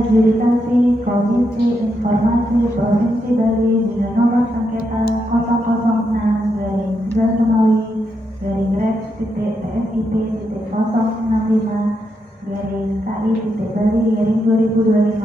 Adjudikasi Komisi Informasi Provinsi Bali dengan nomor sengketa 006/Garing Rex.PF/IP.65/KI.Bali/2025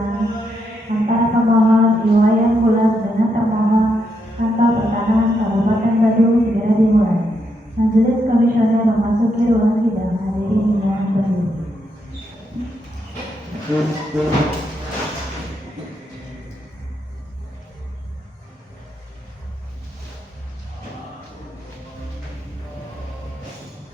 antara pemohon Iwayan Bulat dengan termohon Kantor Pertanahan Kabupaten Badung segera dimulai. Majelis Komisioner memasuki ruang sidang. Hadirin yang berdiri.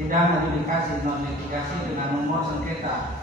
Sidang adjudikasi non litigasi dengan nomor sengketa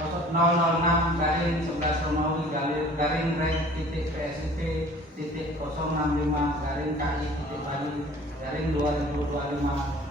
006/PSIP.065/KI.Bali/2025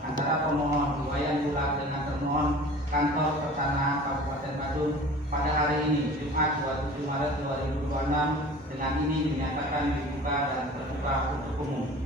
antara pemohon Iwayan Bulat dengan termohon Kantor Pertanahan Kabupaten Badung pada hari ini Jumat 27 Maret 2026 dengan ini dinyatakan dibuka dan terbuka untuk umum.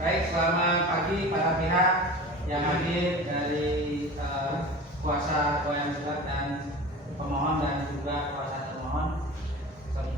Baik, selamat pagi para pihak yang hadir dari kuasa Iwayan Bulat dan pemohon dan juga kuasa termohon.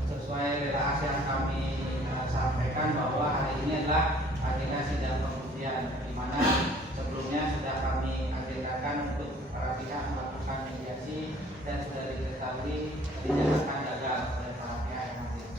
Sesuai relasi yang kami sampaikan bahwa hari ini adalah agenda sidang pembuktian, di mana sebelumnya sudah kami agendakan untuk para pihak melakukan mediasi dan sudah diketahui dinyatakan gagal oleh para pihak yang hadir.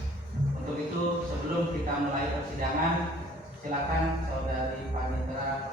Untuk itu, sebelum kita mulai persidangan, silakan saudari Panitra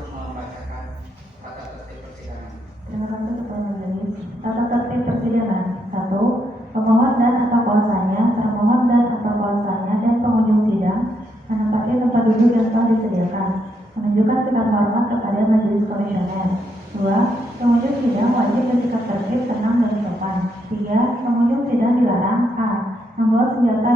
untuk membacakan tata tertib persidangan. Terima kasih kepada majelis. Tata tertib persidangan 1. Pemohon dan atau kuasanya, termohon dan atau kuasanya, dan pengunjung sidang menempati tempat duduk yang telah disediakan. Menunjukkan sikap hormat kepada majelis komisioner. 2. Pengunjung sidang wajib bersikap tertib, tenang, dan sopan. 3. Pengunjung sidang dilarang a. membawa senjata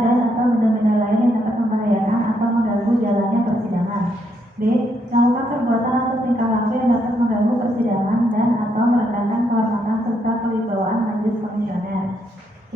dan atau benda-benda lain yang dapat membahayakan atau mengganggu jalannya persidangan. B. Melakukan perbuatan atau tingkah laku yang dapat mengganggu persidangan dan atau merendahkan kehormatan serta kewibawaan majelis komisioner. C.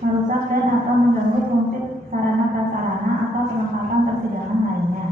Merusak dan atau mengganggu fungsi sarana prasarana atau perlengkapan persidangan lainnya.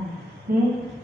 D.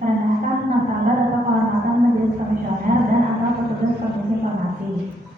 Merendahkan martabat atau kehormatan majelis komisioner dan atau petugas komisi informasi.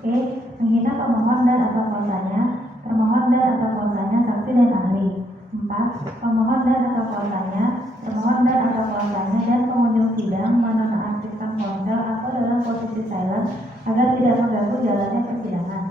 E. Menghina pemohon dan atau kuasanya, termohon dan atau kuasanya, saksi dan ahli. 4. Pemohon dan atau kuasanya, termohon dan atau kuasanya, dan pengunjung sidang menonaktifkan ponsel atau dalam posisi silent agar tidak mengganggu jalannya persidangan.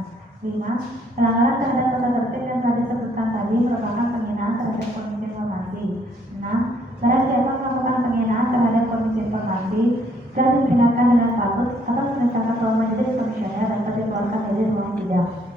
5. Pelanggaran terhadap tata tertib yang telah disebutkan tadi merupakan penghinaan terhadap komisi informasi. 6. Barang siapa melakukan penghinaan terhadap komisi informasi dan diperingatkan dengan patut atau mencatat bahwa majelis komisioner dapat dikeluarkan dari ruang sidang.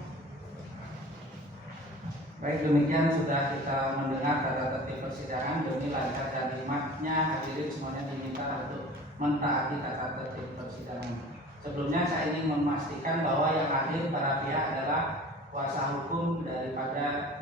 Baik, demikian sudah kita mendengar tata tertib persidangan. Demi lancar dan hikmatnya, hadirin semuanya diminta untuk mentaati tata tertib persidangan. Sebelumnya saya ingin memastikan bahwa yang hadir para pihak adalah kuasa hukum daripada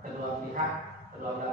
kedua belah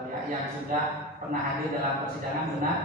pihak yang sudah pernah hadir dalam persidangan, benar?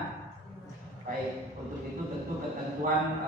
Baik, untuk itu tentu ketentuan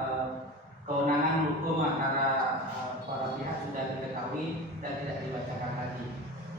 kewenangan hukum antara para pihak sudah diketahui dan tidak dibacakan lagi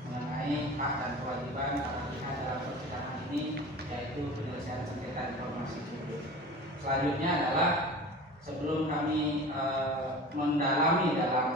mengenai hak dan kewajiban para pihak dalam persidangan ini, yaitu penyelesaian sengketa informasi publik. Selanjutnya adalah sebelum kami mendalami dalam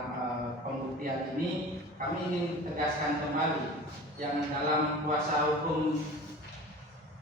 pembuktian ini, kami ingin tegaskan kembali yang dalam kuasa hukum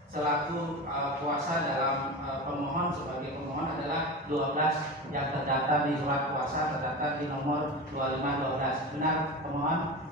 selaku kuasa dalam pemohon sebagai pemohon adalah 12 yang terdaftar di surat kuasa, terdaftar di nomor 2512. Benar pemohon?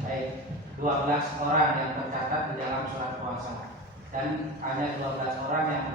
Baik, 12 orang yang tercatat di dalam surat kuasa dan hanya 12 orang yang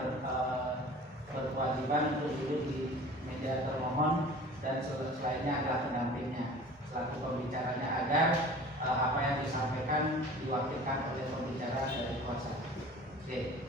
berkewajiban untuk duduk di meja termohon dan selainnya adalah pendampingnya selaku pembicaranya agar apa yang disampaikan diwakilkan oleh pembicara dari kuasa. Oke.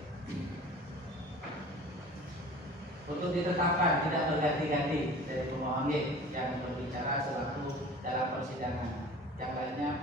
Untuk ditetapkan tidak berganti-ganti dari pemohon yang berbicara selaku dalam persidangan, yang lainnya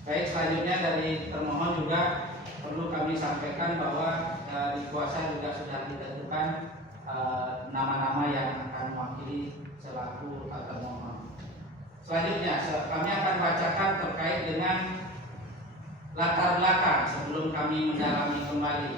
Baik, selanjutnya dari termohon juga perlu kami sampaikan bahwa di kuasa juga sudah ditentukan nama-nama yang akan mewakili selaku termohon. Selanjutnya kami akan bacakan terkait dengan latar belakang sebelum kami mendalami kembali.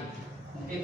Mungkin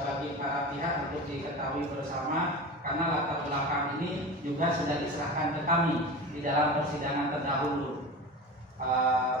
bagi para pihak untuk diketahui bersama, karena latar belakang ini juga sudah diserahkan ke kami di dalam persidangan terdahulu.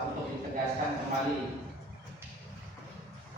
Untuk ditegaskan kembali,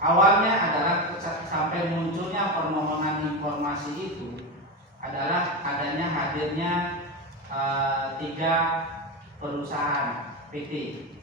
awalnya adalah sampai munculnya permohonan informasi itu adalah adanya hadirnya 3 perusahaan PT,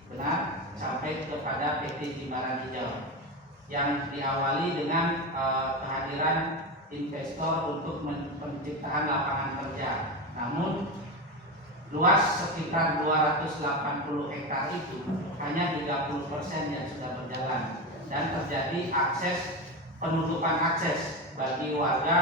benar, sampai kepada PT Jimbaran Hijau yang diawali dengan kehadiran investor untuk penciptaan lapangan kerja. Namun luas sekitar 280 hektar itu hanya 30% yang sudah berjalan dan terjadi penutupan akses bagi warga,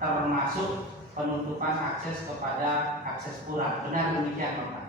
termasuk penutupan akses kepada akses pura. Benar demikian, Bapak?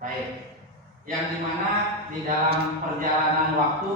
Baik. Yang dimana di dalam perjalanan waktu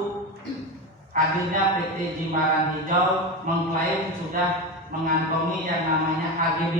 hadirnya PT Jimbaran Hijau mengklaim sudah mengantongi yang namanya AGB,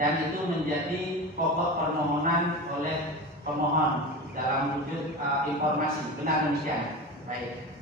dan itu menjadi pokok permohonan oleh pemohon dalam wujud informasi. Benar demikian? Baik.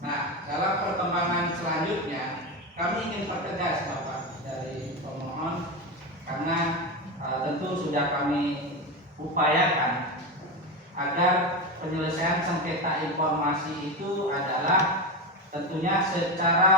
Nah, dalam perkembangan selanjutnya kami ingin pertegas, Bapak, dari pemohon, karena tentu sudah kami upayakan agar penyelesaian sengketa informasi itu adalah tentunya secara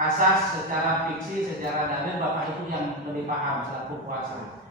asas, secara fiksi, secara dalil Bapak itu yang lebih paham selaku kuasa.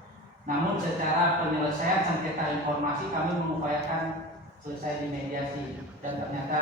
Namun secara penyelesaian sengketa informasi kami mengupayakan selesai di mediasi, dan ternyata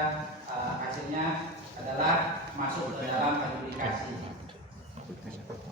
hasilnya adalah masuk ke dalam adjudikasi.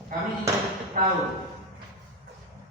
Kami ingin tahu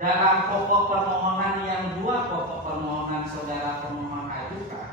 dalam pokok permohonan yang 2 pokok permohonan saudara pemohon ajukan,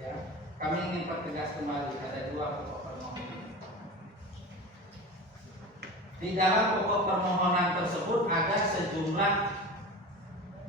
ya, kami ingin pertegas kembali ada 2 pokok permohonan. Di dalam pokok permohonan tersebut ada sejumlah.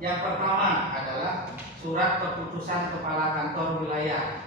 Yang pertama adalah surat keputusan kepala kantor wilayah.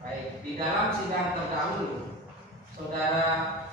Baik, di dalam sidang terdahulu, saudara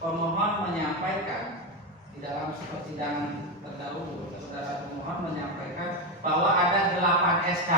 pemohon menyampaikan, di dalam persidangan terdahulu, saudara pemohon menyampaikan bahwa ada 8 SK,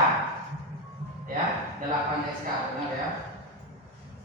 ya, 8 SK, benar ya,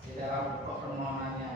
di dalam pokok permohonannya.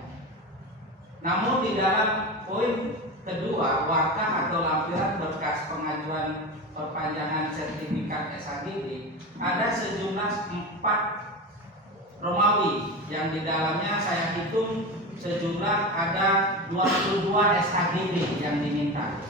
Namun di dalam poin kedua, warta atau lampiran berkas pengajuan perpanjangan sertifikat SHGB, ada sejumlah 4 Romawi yang di dalamnya saya hitung sejumlah ada 22 SHGB yang diminta.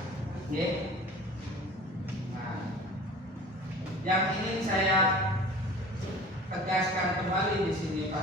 Oke. Nah, yang ingin saya tegaskan kembali di sini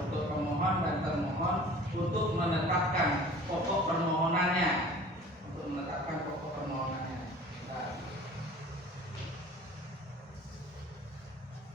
untuk pemohon dan termohon untuk menetapkan pokok permohonannya,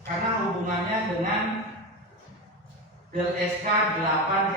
karena hubungannya dengan Del SK 8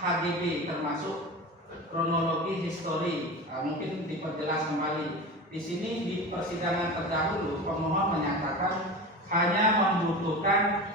HGB termasuk kronologi histori. Mungkin diperjelas kembali. Di sini di persidangan terdahulu pemohon menyatakan hanya membutuhkan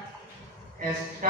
SK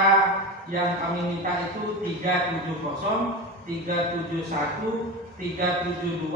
yang kami minta itu 370, 371, 372,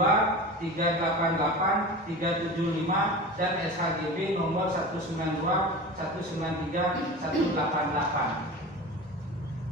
388, 375 dan SHGB nomor 192, 193, 188.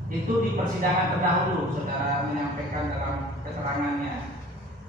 Itu di persidangan terdahulu saudara menyampaikan dalam keterangannya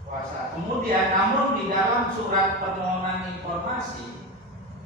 kuasa. Kemudian namun di dalam surat permohonan informasi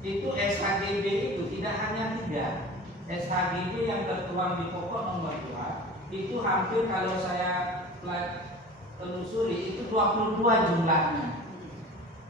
itu SHGB itu tidak hanya 3. SHGB yang tertuang di pokok nomor 2 itu hampir kalau saya telusuri itu 22 jumlahnya,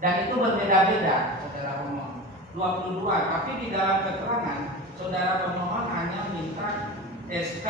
dan itu berbeda-beda saudara pemohon 22, tapi di dalam keterangan saudara pemohon hanya minta SK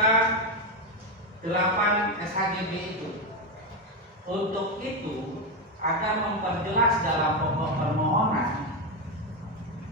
8 SHGB itu. Untuk itu akan memperjelas dalam pokok permohonan.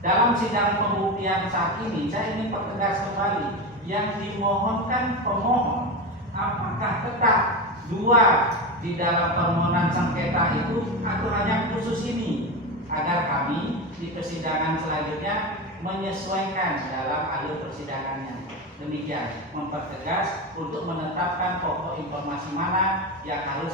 Dalam sidang pembuktian saat ini saya ingin pertegas kembali, yang dimohonkan pemohon apakah tetap 2 di dalam permohonan sengketa itu atau hanya khusus ini, agar kami di persidangan selanjutnya menyesuaikan dalam alur persidangannya. Demikian, mempertegas untuk menetapkan pokok informasi mana yang harus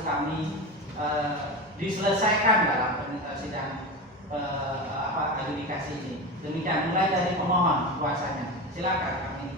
kami diselesaikan dalam sidang adjudikasi ini. Demikian, mulai dari pemohon kuasanya. Silakan kami.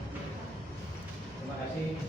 Terima kasih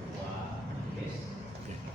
Ketua Majelis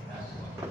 atas waktu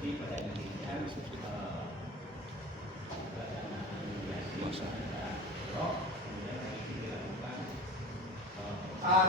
jadi pada intinya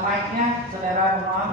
mic-nya saudara pemohon,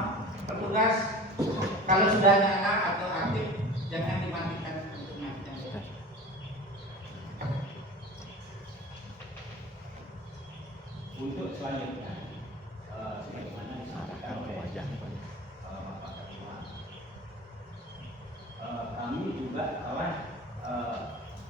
petugas kalau sudah nyala atau aktif jangan dimatikan untuk mic-nya. untuk selanjutnya sebagaimana disampaikan oleh Bapak Ketua, kami juga telah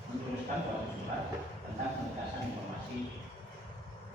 menuliskan suatu surat tentang penegasan informasi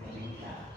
Indonesia.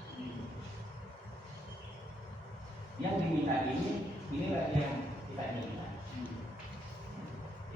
Yang diminta inilah yang kita inginkan.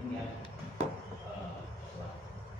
Ini ya.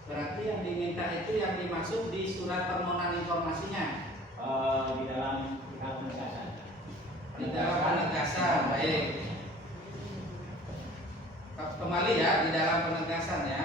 Berarti yang diminta itu yang dimaksud di surat permohonan informasinya. Di dalam penegasan. Di dalam penegasan, baik. Kembali ya di dalam penegasan ya.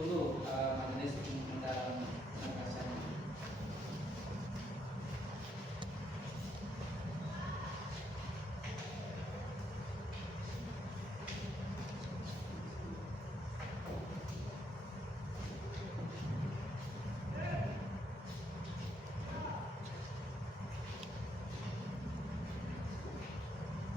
Tunggu majelis dalam penegasan.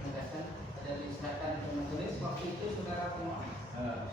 Penegasan ada diserahkan ke majelis waktu itu saudara pemohon.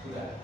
Sudah.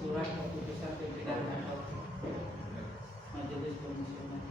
Surat keputusan pimpinan atau majelis komisioner.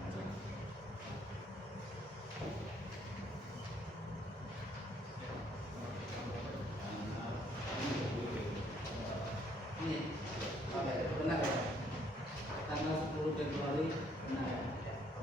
Ini benar ya? Tanggal 10 Februari benar ya?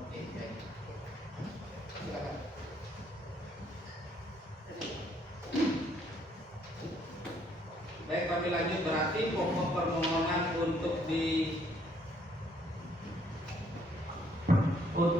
Oke, baik. Silakan. Baik, kami lanjut, berarti pokok permohonan untuk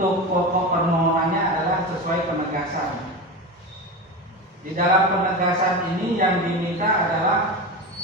pokok permohonannya adalah sesuai penegasan. Di dalam penegasan ini yang diminta adalah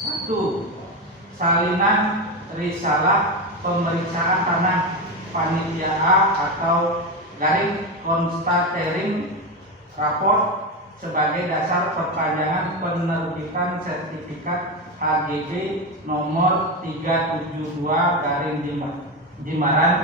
satu, salinan risalah pemeriksaan tanah panitia A atau garing konstatering raport sebagai dasar perpanjangan penerbitan sertifikat HGB nomor 372 garing Jimbaran,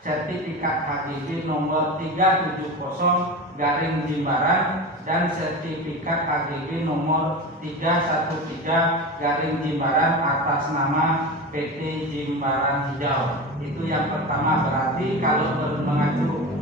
sertifikat HGB nomor 370 garing Jimbaran, dan sertifikat HGB nomor 313 garing Jimbaran atas nama PT Jimbaran Hijau. Itu yang pertama. Berarti kalau mengacu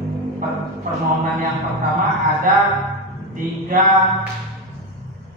permohonan yang pertama ada 3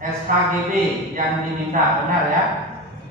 SKGB yang diminta, benar ya?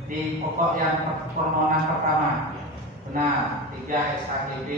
Di pokok yang permohonan pertama, benar, 3 SKGB.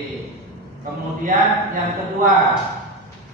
Kemudian yang kedua,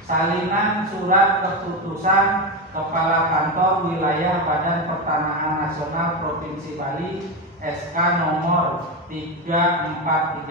salinan surat keputusan Kepala Kantor Wilayah Badan Pertanahan Nasional Provinsi Bali SK nomor 3436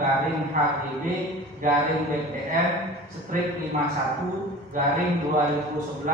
garing HGB garing BPN strip 51 garing 2011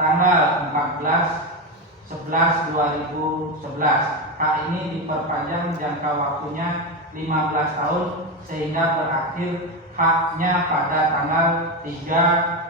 tanggal 14 11/2011. Hak ini diperpanjang jangka waktunya 15 tahun sehingga berakhir haknya pada tanggal 3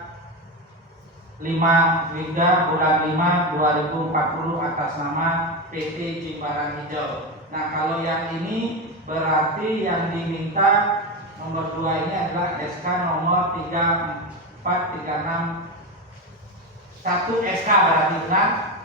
bulan 5 2040 atas nama PT Jimbaran Hijau. Nah, kalau yang ini berarti yang diminta nomor 2 ini adalah SK nomor 3436 1 SK berarti benar?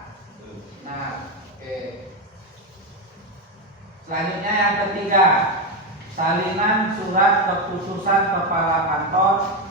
Nah, oke. Selanjutnya yang ketiga, salinan surat keputusan Kepala Kantor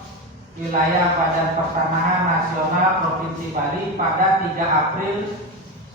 Wilayah Badan Pertanahan Nasional Provinsi Bali pada 3 April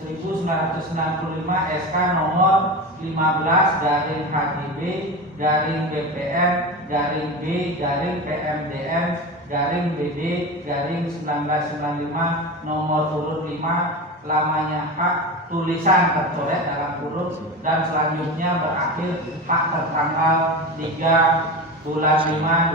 1995 SK nomor 15/BPN/B/PMDN/BD/1995 nomor urut 5 lamanya hak tulisan tercoret dalam huruf dan selanjutnya berakhir hak tertanggal 3 bulan 5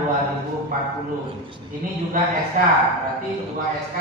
2040. Ini juga SK, berarti 2 SK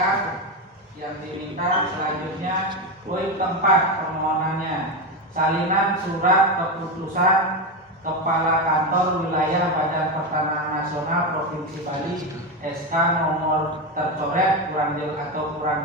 yang diminta. Selanjutnya poin keempat permohonannya, salinan surat keputusan Kepala Kantor Wilayah Badan Pertanahan Nasional Provinsi Bali SK nomor tercoret kurang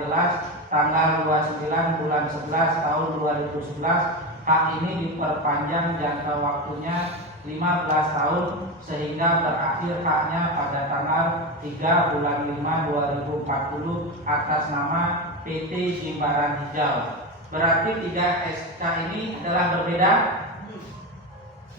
jelas tanggal 29 bulan 11 tahun 2011. Hak ini diperpanjang jangka waktunya 15 tahun sehingga berakhir haknya pada tanggal 3 bulan 5 2040 atas nama PT Jimbaran Hijau. Berarti 3 SK ini adalah berbeda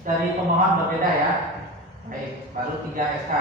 dari pemohon, berbeda ya. Baik, baru 3 SK.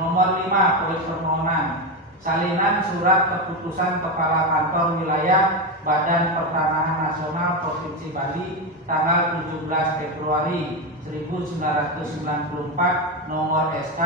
Nomor 5 poin permohonan, salinan surat keputusan Kepala Kantor Wilayah Badan Pertanahan Nasional Provinsi Bali tanggal 17 Februari 1994 nomor SK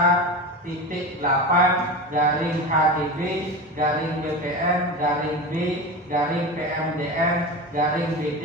titik 8 garing HDB garing BPN garing B garing PMDN garing BD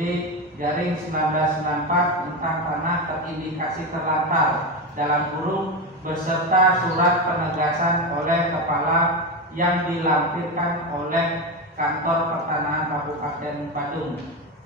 garing 1994 tentang tanah terindikasi terlantar dalam kurung beserta surat penegasan oleh kepala yang dilampirkan oleh Kantor Pertanahan Kabupaten Badung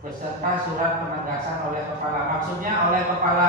beserta surat penegasan oleh kepala, maksudnya oleh kepala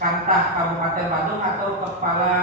Kantah Kabupaten Badung atau kepala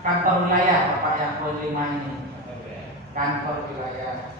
kantor wilayah, Bapak, yang poin 5 ini? Kantor wilayah.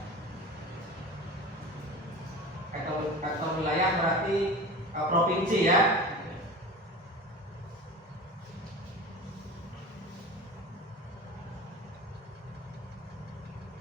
Kantor wilayah berarti provinsi ya.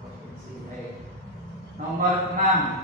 Provinsi. Baik. Nomor 6,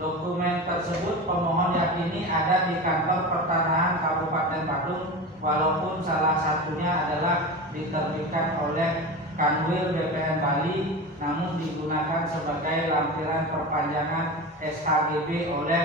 dokumen tersebut pemohon yakini ada di Kantor Pertanahan Kabupaten Badung walaupun salah satunya adalah diterbitkan oleh Kanwil BPN Bali namun digunakan sebagai lampiran perpanjangan SKGB oleh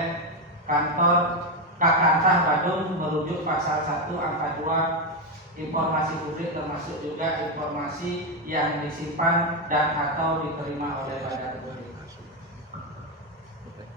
Kantor Kakantah Badung merujuk pasal 1 angka 2 informasi publik termasuk juga informasi yang disimpan dan atau diterima oleh badan publik.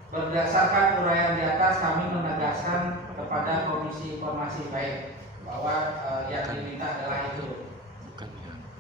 Berdasarkan uraian di atas kami menegaskan kepada Komisi Informasi Baik bahwa yang diminta adalah itu.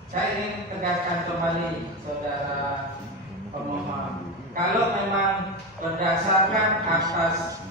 Saya ingin tegaskan kembali saudara pemohon, kalau memang berdasarkan atas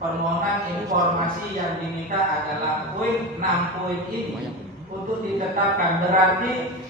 permohonan informasi yang diminta adalah poin 6 poin ini untuk ditetapkan, berarti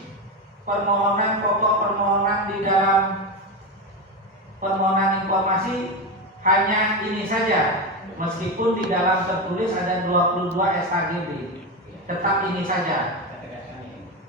permohonan pokok permohonan di dalam permohonan informasi hanya ini saja, meskipun di dalam tertulis ada 22 SKGB, tetap ini saja.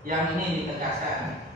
Yang ini ditegaskan,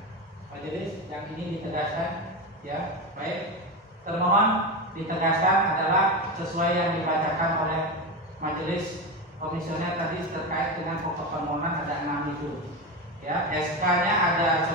majelis, yang ini ditegaskan, ya, baik. Termohon ditegaskan adalah sesuai yang dibacakan oleh majelis komisioner tadi terkait dengan pokok permohonan ada 6 itu, ya. SK-nya ada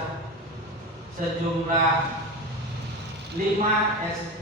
sejumlah 5 SK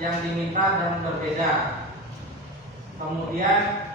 yang diminta dan berbeda. Kemudian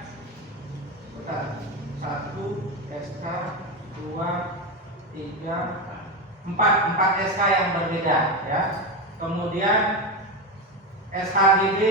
1 SK, 2, 3, 4 SK yang berbeda, ya. Kemudian SKGB,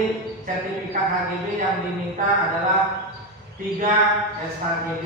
sertifikat HGB yang diminta adalah 3 SKGB,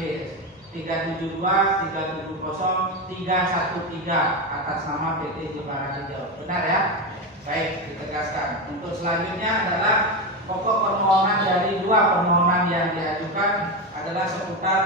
372, 370, 313 atas nama PT Jimbaran Hijau. Benar ya? Baik, ditegaskan. Untuk selanjutnya adalah pokok permohonan dari dua permohonan yang diajukan adalah seputar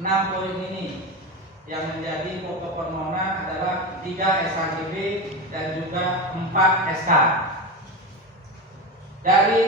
6 poin ini. Yang menjadi pokok permohonan adalah 3 SHGB dan juga 4 SK. Dari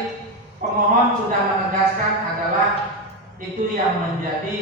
pemohon sudah menegaskan adalah itu yang menjadi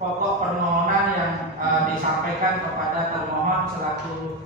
pokok permohonan yang disampaikan kepada termohon selaku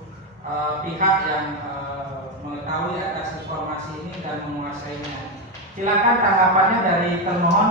pihak yang mengetahui atas informasi ini dan menguasainya. Silakan tanggapannya dari termohon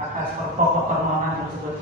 atas pokok permohonan tersebut.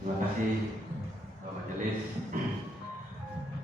Terima kasih Pak Majelis.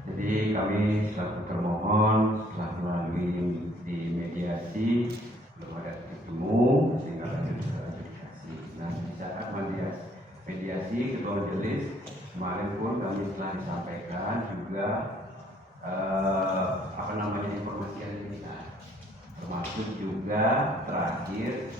Jadi kami selaku termohon setelah melalui di mediasi belum ada ketemu sehingga lanjut ke adjudikasi. Nah di saat mediasi Ketua Majelis kemarin pun kami telah disampaikan juga informasi yang diminta, termasuk juga terakhir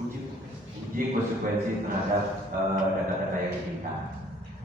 uji konsekuensi terhadap data-data yang diminta.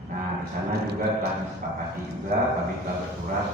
Nah, di sana juga telah disepakati juga, kami telah bersurat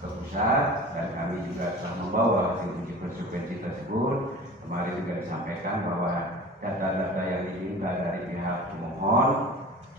ke pusat dan kami juga telah membawa hasil uji konsekuensi tersebut. Kemarin juga disampaikan bahwa data-data yang diminta dari pihak pemohon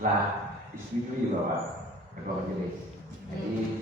telah disetujui Bapak Ketua Majelis. Jadi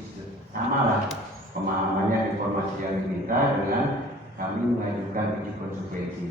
samalah pemahamannya informasi yang diminta dengan kami mengajukan uji konsekuensi.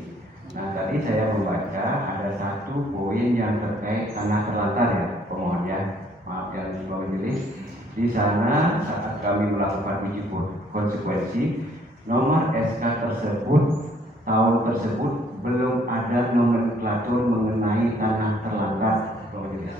Nah tadi saya membaca ada satu poin yang terkait tanah terlantar ya pemohon ya, maaf yang Ketua Majelis. Di sana saat kami melakukan uji konsekuensi, nomor SK tersebut tahun tersebut belum ada nomenklatur mengenai tanah terlantar. Ketua Majelis.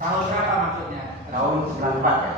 Tahun berapa maksudnya? Tahun 94 ya.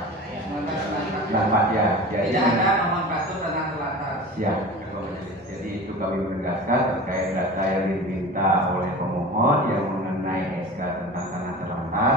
94 ya. Jadi tidak ada nomenklatur tanah terlantar. Ya. Jadi itu kami menegaskan terkait data yang diminta oleh pemohon yang mengenai SK tentang tanah terlantar,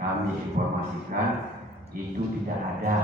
kami informasikan itu tidak ada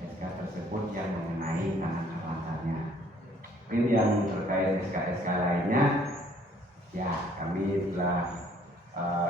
SK tersebut yang mengenai tanah terlantarnya. Ini yang terkait SK-SK lainnya, ya kami telah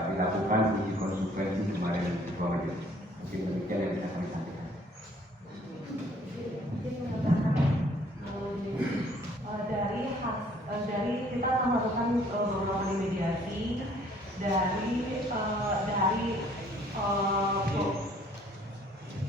dilakukan uji konsekuensi kemarin di Ketua Majelis. Mungkin demikian yang bisa kami sampaikan. Dari kita melakukan beberapa mediasi dari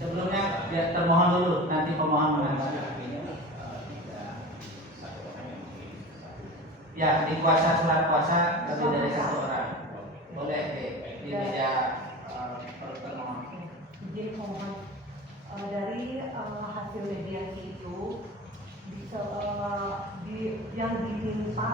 Sebelumnya biar termohon dulu, nanti pemohon menanggapi. Ya, di kuasa surat kuasa lebih dari 1 orang. Boleh di meja permohon. Izin pemohon, dari hasil mediasi itu yang diminta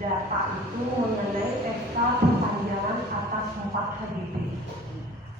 data itu mengenai SK perpanjangan atas 4 HGB,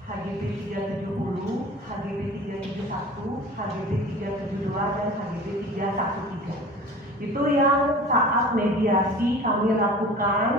HGB 370, HGB 371, HGB 372 dan HGB 313. Itu yang saat mediasi kami lakukan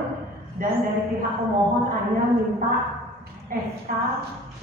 dan dari pihak pemohon hanya minta SK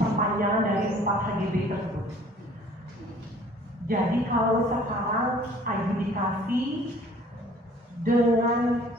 perpanjangan dari 4 HGB tersebut. Jadi kalau sekarang adjudikasi dengan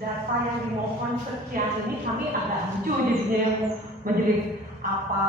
data yang dimohon sekian ini kami agak lucu jadinya yang majelis, apa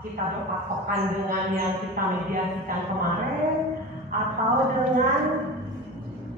kita berpatokan dengan yang kita mediasikan kemarin atau dengan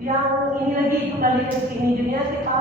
yang ini lagi itu kali ini, jadinya kita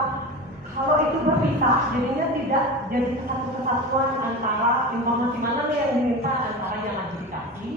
kalau itu berpisah jadinya tidak jadi satu kesatuan antara informasi mana yang diminta antara yang adjudikasi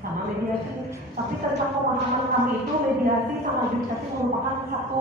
sama mediasi. Tapi tentang pemahaman kami itu mediasi sama adjudikasi merupakan satu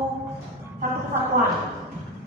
kesatuan.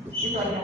Itu aja.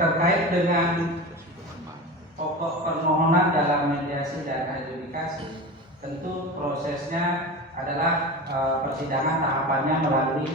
Terkait dengan pokok permohonan dalam mediasi dan adjudikasi, tentu prosesnya adalah persidangan tahapannya melalui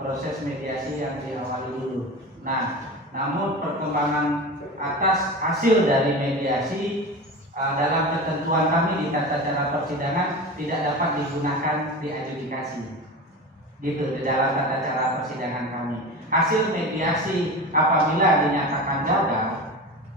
proses mediasi yang diawali dulu. Nah, namun perkembangan atas hasil dari mediasi dalam ketentuan kami di tata cara persidangan tidak dapat digunakan di adjudikasi. Gitu di dalam tata cara persidangan kami. Hasil mediasi apabila dinyatakan gagal,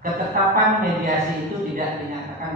ketetapan mediasi itu tidak dinyatakan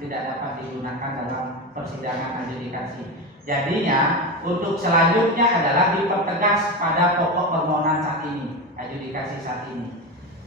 tidak dapat digunakan dalam persidangan adjudikasi. Jadinya untuk selanjutnya adalah dipertegas pada pokok permohonan saat ini, adjudikasi saat ini.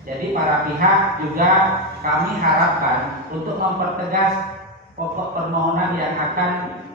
Jadi para pihak juga kami harapkan untuk mempertegas pokok permohonan yang akan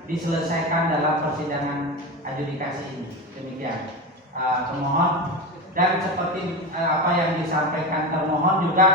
diselesaikan dalam persidangan adjudikasi ini. Demikian pemohon, dan seperti apa yang disampaikan termohon juga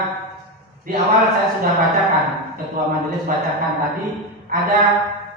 di awal saya sudah bacakan, Ketua Majelis bacakan tadi ada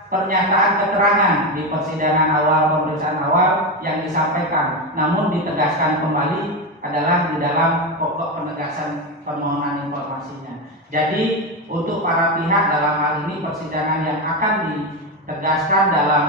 pernyataan keterangan di persidangan awal, pemeriksaan awal yang disampaikan, namun ditegaskan kembali adalah di dalam pokok penegasan permohonan informasinya. Jadi untuk para pihak dalam hal ini persidangan yang akan ditegaskan dalam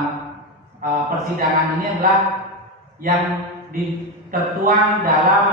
persidangan ini adalah yang tertuang dalam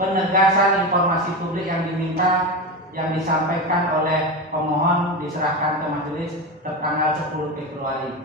penegasan informasi publik yang diminta, yang disampaikan oleh pemohon diserahkan ke majelis tertanggal 10 Februari.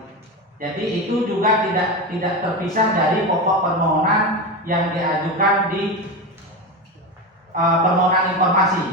Jadi itu juga tidak terpisah dari pokok permohonan yang diajukan di permohonan informasi.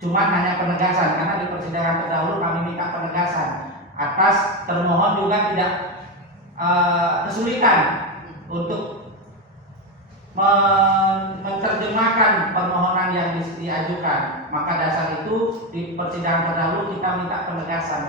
Cuma hanya penegasan, karena di persidangan terdahulu kami minta penegasan atas termohon juga tidak kesulitan untuk menerjemahkan permohonan yang diajukan. Maka dasar itu di persidangan terdahulu kita minta penegasan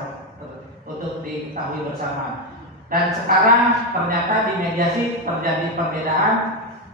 untuk diketahui bersama. Dan sekarang ternyata di mediasi terjadi perbedaan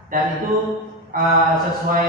dan itu sesuai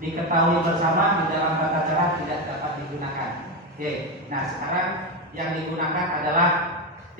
diketahui bersama di dalam tata cara tidak dapat digunakan. Oke, nah sekarang yang digunakan adalah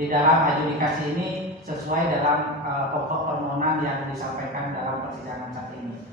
di dalam adjudikasi ini sesuai dalam pokok permohonan yang disampaikan dalam persidangan saat ini.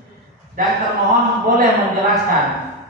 Dan termohon boleh menjelaskan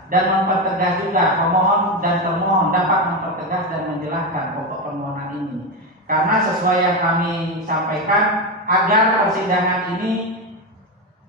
dan mempertegas juga, pemohon dan termohon dapat mempertegas dan menjelaskan pokok permohonan ini. Karena sesuai yang kami sampaikan, agar persidangan ini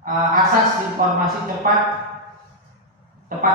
asas informasi tepat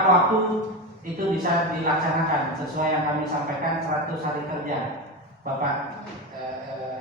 waktu itu bisa dilaksanakan sesuai yang kami sampaikan 100 hari kerja, Bapak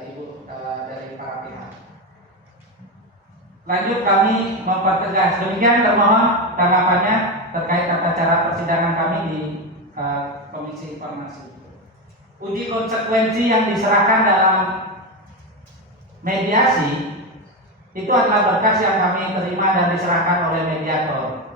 Ibu dari para pihak. Lanjut kami mempertegas, demikian termohon tanggapannya terkait tata cara persidangan kami di Komisi Informasi. Uji konsekuensi yang diserahkan dalam mediasi itu adalah berkas yang kami terima dan diserahkan oleh mediator.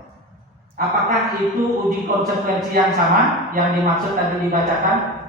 Apakah itu uji konsekuensi yang sama yang dimaksud tadi dibacakan?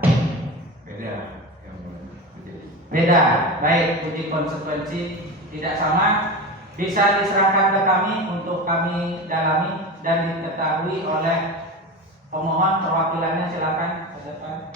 Beda. Baik, uji konsekuensi tidak sama, bisa diserahkan ke kami untuk kami dalami dan diketahui oleh pemohon. Perwakilannya silakan ke depan.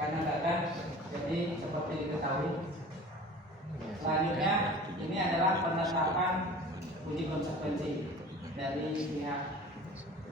Karena gagal, jadi seperti diketahui. Selanjutnya ini adalah penetapan uji konsekuensi dari pihak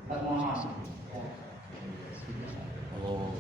termohon. Ya. Oh.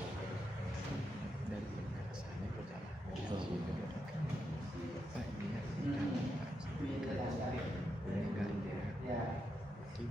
Ya.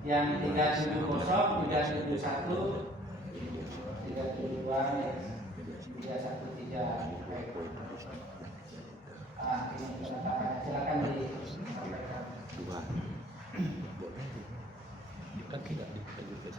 Yang 370, 371, 372 ya. 313. Baik. Ini penetapannya, silakan disampaikan. Dua. Kan tidak diperlukan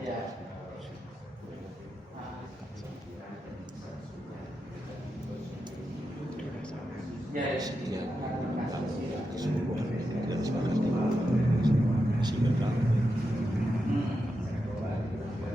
ya. Ya.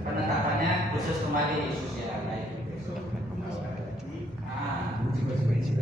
Penetapannya khusus kembali ya, baik.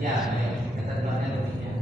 Ya, ketentuannya demikian.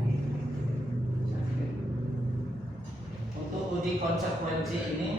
Untuk uji konsekuensi ini,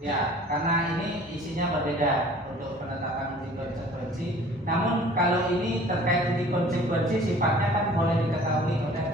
ya, karena ini isinya berbeda untuk penetapan uji konsekuensi. Namun kalau ini terkait uji konsekuensi sifatnya kan boleh diketahui oleh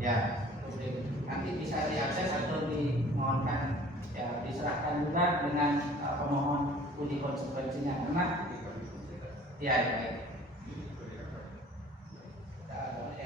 ya publik. Nanti bisa diakses atau dimohonkan ya diserahkan juga dengan pemohon uji konsekuensinya. Karena ya baik.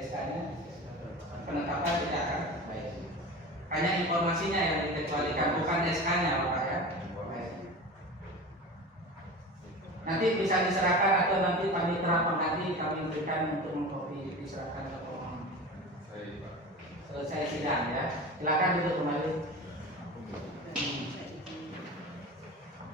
SK-nya penetapan tidak akan baik. Hanya informasinya yang dikecualikan, bukan SK-nya, Bapak ya. Nanti bisa bisa diserahkan atau nanti panitera pengganti kami berikan untuk mengkopi diserahkan ke pemohon. Selesai sidang ya. Silakan duduk kembali.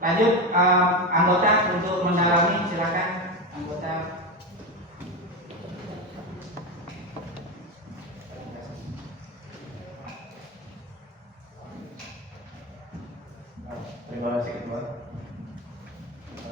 Lanjut anggota untuk mendalami, silakan anggota. Terima kasih Ketua.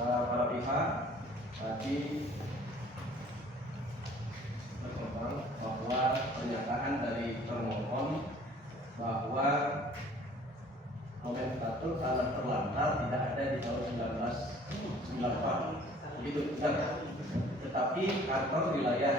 Para pihak tadi berkembang bahwa pernyataan dari termohon bahwa nomenklatur tanah terlantar tidak ada di tahun 1994. Begitu benar. Tetapi kantor wilayah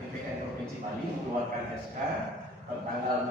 BPN Provinsi Bali mengeluarkan SK tertanggal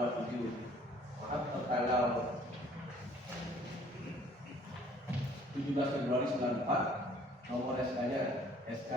17 Februari 94, nomor SK-nya SK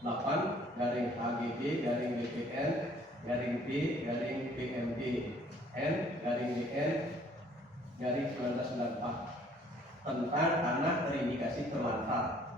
8 garing AGB garing BPN garing B garing PMD N garing BN garing 1994 tentang tanah terindikasi terlantar.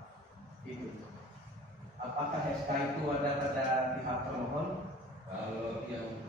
Itu. Apakah SK itu ada pada pihak termohon? Kalau yang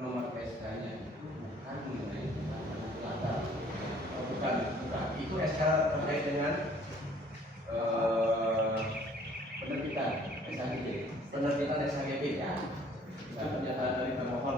nomor SK-nya itu bukan mengenai terlantar. Bukan. Itu SK terkait dengan penerbitan SHGB. Penerbitan SHGB ya. Itu pernyataan dari termohon.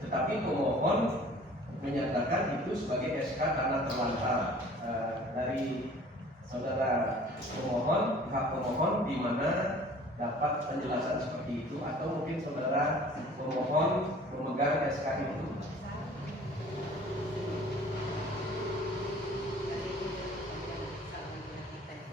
Tetapi pemohon menyatakan itu sebagai SK tanah terlantar. Dari saudara pemohon, pihak pemohon di mana dapat penjelasan seperti itu, atau mungkin saudara pemohon memegang SK itu.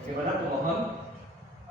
Bagaimana pemohon?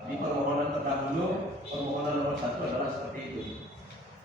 Di permohonan terdahulu, permohonan nomor 1 adalah seperti itu.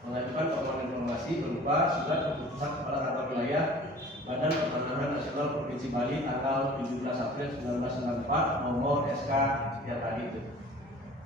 Mengajukan permohonan informasi berupa surat keputusan Kepala Kantor Wilayah Badan Pertanahan Nasional Provinsi Bali tanggal 17 April 1994 nomor SK sekian tadi itu.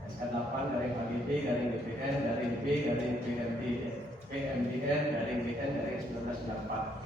SK 8 garing AGB garing BPN garing B garing PMDN garing BN garing 1994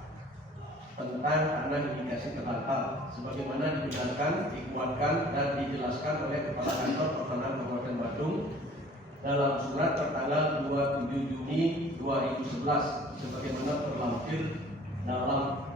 tentang tanah indikasi terlantar sebagaimana dibenarkan, dikuatkan dan dijelaskan oleh Kepala Kantor Pertanahan Kabupaten Badung dalam surat tertanggal 27 Juni 2011 sebagaimana terlampir dalam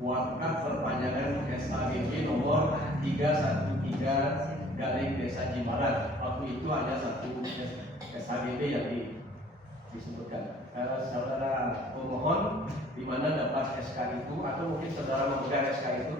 warkah perpanjangan SHGB nomor 313 garing Desa Jimbaran. Waktu itu hanya satu SHGB yang disebutkan. Saudara pemohon di mana dapat SK itu, atau mungkin saudara memegang SK itu?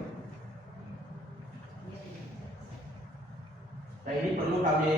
Nah, ini perlu kami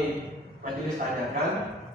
majelis tanyakan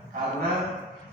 karena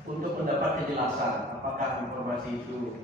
untuk mendapat kejelasan apakah informasi itu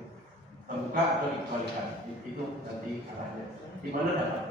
terbuka atau dikecualikan. Itu nanti arahnya. Di mana dapat?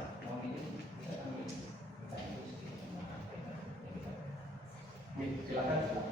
Silakan.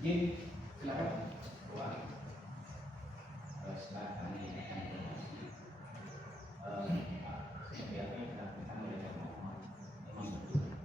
Izin, silakan. Setelah kami akan informasi, seperti apa yang dilakukan oleh termohon, memang betul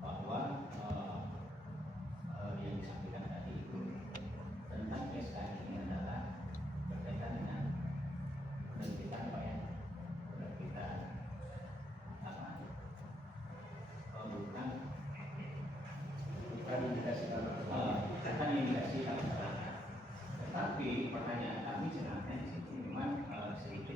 bahwa yang disampaikan tadi itu tentang SK ini adalah berkaitan dengan penerbitan apa ya, penerbitan tanah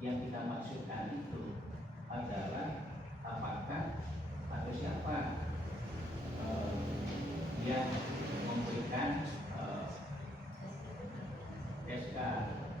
yang kita maksudkan itu adalah apakah atau siapa yang memberikan SK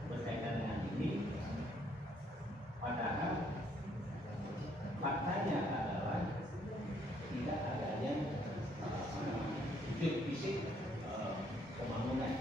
berkaitan dengan ini, padahal faktanya adalah tidak adanya wujud fisik pembangunan.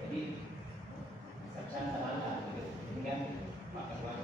Jadi kesan terlalu ini kan Pak Ketua.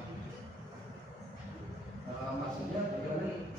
Maksudnya bagaimana?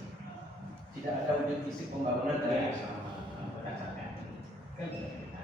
Tidak ada wujud fisik pembangunan dari Berdasarkan ini kan sudah kita,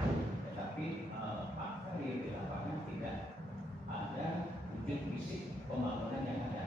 tetapi fakta di lapangan tidak ada wujud fisik pembangunan yang ada.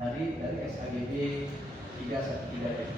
dari SKGB 313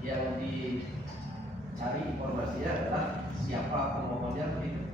yang dicari informasinya adalah siapa pemohonnya begitu.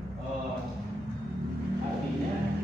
Artinya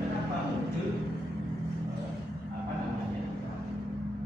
kenapa muncul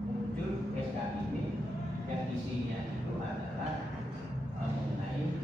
muncul SK ini yang isinya itu adalah mengenai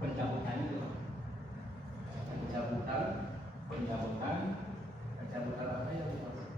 pencabutan itu, Pencabutan apa yang dimaksud?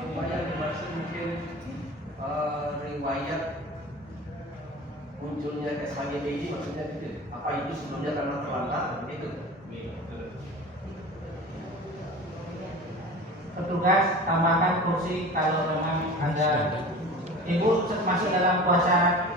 Apa yang dimaksud mungkin riwayat munculnya SKGB ini maksudnya gitu. Apa itu sebelumnya karena terlantar begitu? Petugas tambahkan kursi kalau memang ada. Ibu masuk dalam kuasa,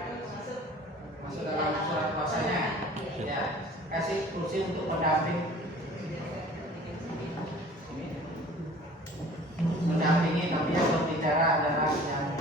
masuk dalam surat kuasanya. Ya, kasih kursi untuk pendamping. Mendampingi, tapi yang berbicara adalah yang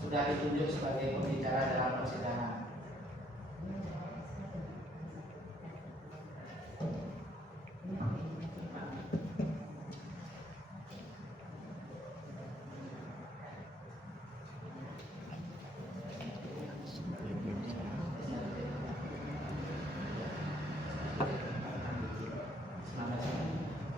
sudah ditunjuk sebagai pembicara dalam persidangan.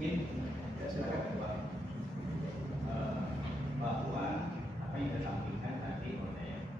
Mungkin ya silakan Pak, bahwa apa yang disampaikan tadi oleh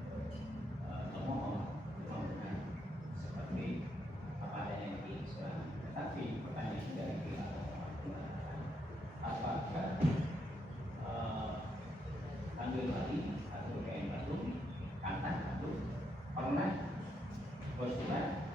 pemohon seperti apa adanya yang diistilahkan, tetapi pertanyaan dari pihak apakah Tanjung Bali atau KM Batu, Kantan Batu pernah bersurat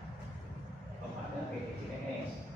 kepada PTCS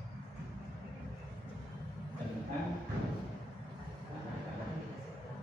tentang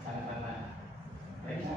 tanda-tanda mereka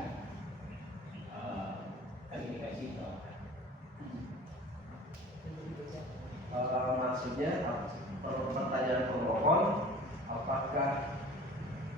verifikasi itu. Maksudnya pertanyaan pemohon apakah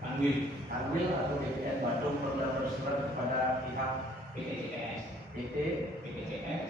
Kanwil atau BPN Bandung pernah bersurat kepada pihak PTCS,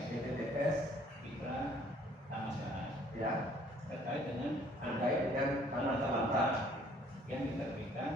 PTTS Mitra Tamasara ya terkait dengan tanah terlantar yang diterbitkan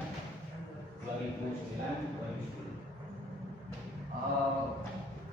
2009-2010.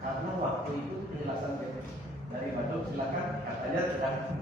Karena waktu itu penjelasan dari Bandung silakan katanya sudah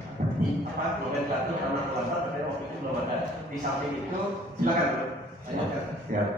nomenklatur tanah terlantar katanya waktu itu belum ada. Di samping itu silakan lanjutkan. Siap,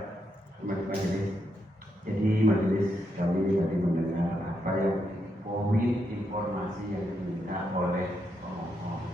majelis. Jadi majelis kami tadi mendengar apa yang poin informasi yang diminta oleh pemohon.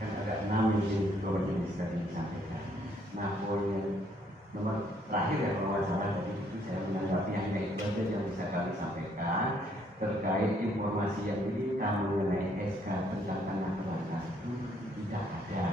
Kan ada 6 yang juga majelis tadi disampaikan. Nah, poin yang nomor terakhir ya kalau nggak salah tadi itu saya menanggapi hanya itu saja yang bisa kami sampaikan. terkait informasi yang diminta mengenai SK tentang tanah terlantar itu tidak ada.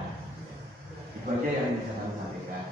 Itu aja yang bisa kami sampaikan.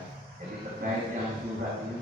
Jadi terkait yang surat ini,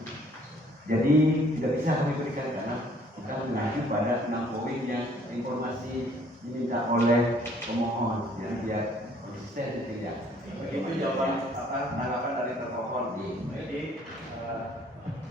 jadi tidak bisa kami berikan karena kita mengacu pada 6 poin yang informasi diminta oleh pemohon. Jadi biar konsisten tidak. Begitu jawaban tanggapan dari termohon. Jadi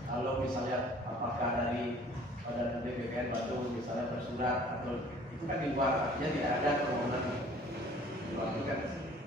kalau misalnya apakah dari Badan BPN Batu misalnya bersurat atau itu kan di luar, artinya tidak ada permohonan di luar itu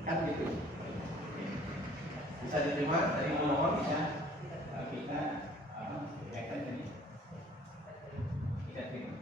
kan gitu. Bisa diterima dari pemohon? Bisa kita kaitan ini kita terima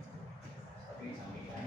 seperti disampaikan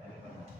dari pemohon.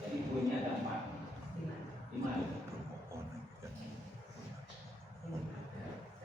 Jadi poinnya ada 5.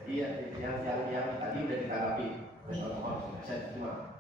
Iya, yang tadi udah ditanggapi oleh pemohon, bisa diterima.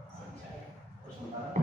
Terus sementara.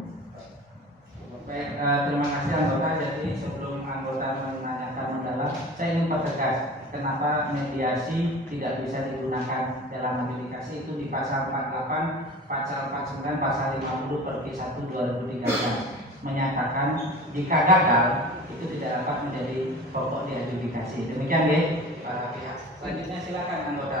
Baik, terima kasih anggota. Jadi sebelum anggota menanyakan mendalam, saya ingin pertegas kenapa mediasi tidak bisa digunakan dalam adjudikasi itu di pasal 48, pasal 49, pasal 50 per Q1 2013 menyatakan jika gagal itu tidak dapat menjadi pokok di adjudikasi. Demikian ya para pihak. Selanjutnya silakan anggota.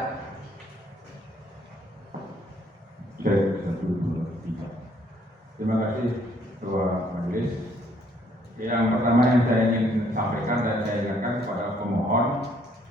Cek 1, 2, 3. Terima kasih Ketua Majelis. Yang pertama yang saya ingin sampaikan dan saya ingatkan kepada pemohon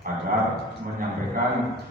agar menyampaikan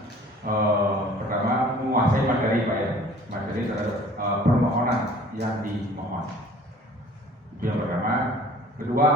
pertama menguasai materi Pak ya, materi terhadap permohonan yang dimohon. Itu yang pertama. Kedua,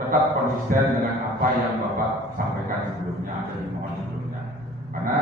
tetap konsisten dengan apa yang Bapak sampaikan sebelumnya atau dimohon sebelumnya. Karena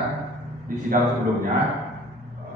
di sidang sebelumnya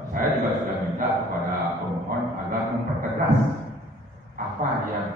saya juga sudah minta kepada pemohon agar mempertegas apa yang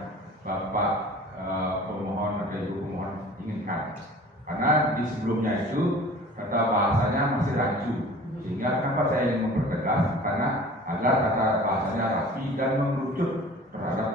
Bapak pemohon atau Ibu pemohon inginkan. Karena di sebelumnya itu kata bahasanya masih rancu, sehingga kenapa saya ingin mempertegas karena agar kata bahasanya rapi dan mengerucut terhadap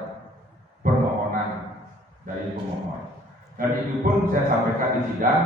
permohonan dari pemohon. Dan itu pun saya sampaikan di sidang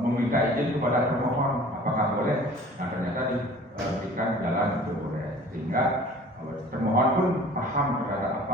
meminta izin kepada termohon apakah boleh. Nah ternyata diberikan jalan untuk boleh, sehingga termohon pun paham terhadap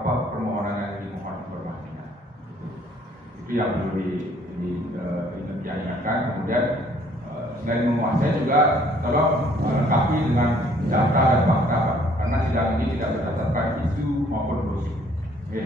apa permohonan yang dimohon informasinya. Itu yang perlu diingatkan. Kemudian selain menguasai juga tolong lengkapi dengan data dan fakta, karena sidang ini tidak berdasarkan isu maupun gosip. Oke.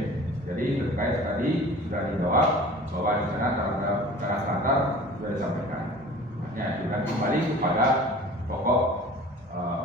Jadi terkait tadi sudah dijawab bahwa di sana tanah terlantar sudah disampaikan. Artinya juga kembali kepada pokok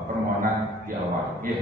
permohonan di awal. Oke.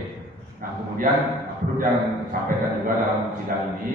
Nah kemudian perlu yang disampaikan juga dalam sidang ini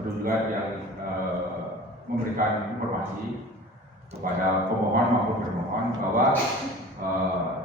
perlu juga yang memberikan informasi kepada pemohon maupun termohon bahwa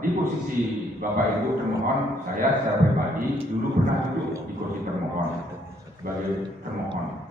di posisi Bapak Ibu termohon, saya secara pribadi dulu pernah duduk di kursi termohon sebagai termohon.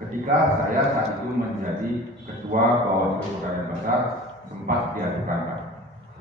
Ketika saya saat itu menjadi ketua Bawaslu Kota Denpasar, sempat diajukan Pak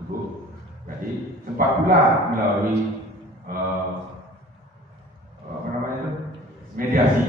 Ibu. Jadi sempat pula melalui mediasi.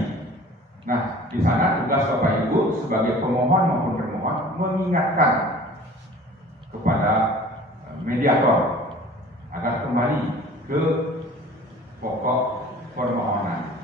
Nah, di sana tugas Bapak Ibu sebagai pemohon maupun termohon mengingatkan kepada mediator agar kembali ke pokok permohonan.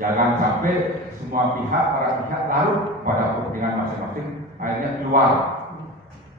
Jangan sampai semua para pihak larut pada kepentingan masing-masing, akhirnya keluar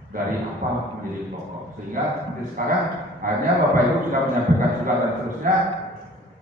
dari apa menjadi pokok. Sehingga seperti sekarang, akhirnya Bapak Ibu sudah menyampaikan surat dan seterusnya,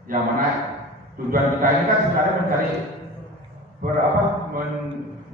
yang mana tujuan kita ini kan sebenarnya mencari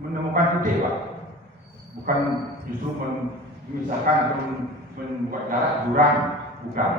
menemukan titik Pak, bukan justru memisahkan atau membuat jarak jurang, bukan,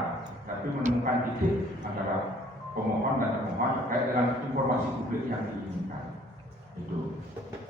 tapi menemukan titik antara pemohon dan termohon terkait dengan informasi publik yang diinginkan. Itu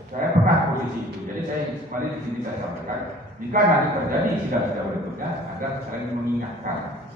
saya pernah posisi itu, jadi saya kembali di sini saya sampaikan jika nanti terjadi sidang-sidang berikutnya agar saling mengingatkan.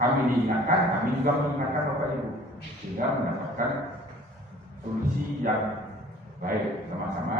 Kami diingatkan, kami juga mengingatkan Bapak Ibu sehingga mendapatkan solusi yang baik sama-sama,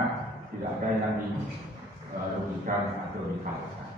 tidak ada yang dirugikan atau dikalahkan.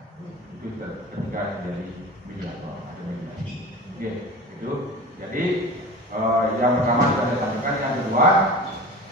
Itu ketika jadi mediator atau mediasi. Oke, itu. Jadi yang pertama sudah saya sampaikan, yang kedua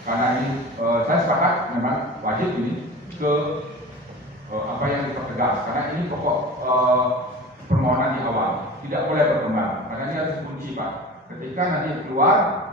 karena ini saya sepakat memang wajib ini ke apa yang dipertegas, karena ini pokok permohonan di awal tidak boleh berkembang, karena ini harus kunci Pak. ketika nanti keluar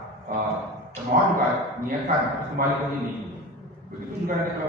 termohon juga mengingatkan harus kembali ke ini. Begitu juga nanti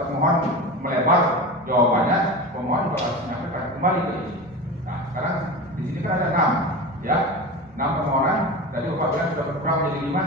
termohon melebar jawabannya, pemohon juga harus menyampaikan kembali ke ini. Nah, sekarang di sini kan ada 6, ya, 6 permohonan. Tadi Bapak bilang sudah berkurang menjadi 5,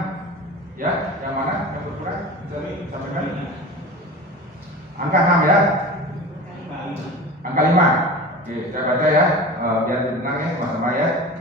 ya. Yang mana yang berkurang bisa disampaikan? Angka 6 ya. Angka 5. Oke, saya baca ya, biar didengar ya sama-sama ya.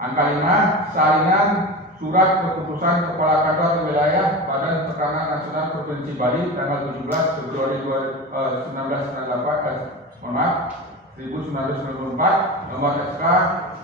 Angka 5, salinan surat keputusan Kepala Kantor Wilayah Badan Peternakan Nasional Provinsi Bali tanggal 17 Februari 1994 nomor SK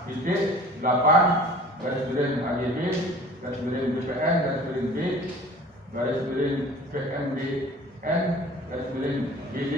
titik 8 garis miring HYB garis miring BPN garis miring B garis miring PMDN garis miring GD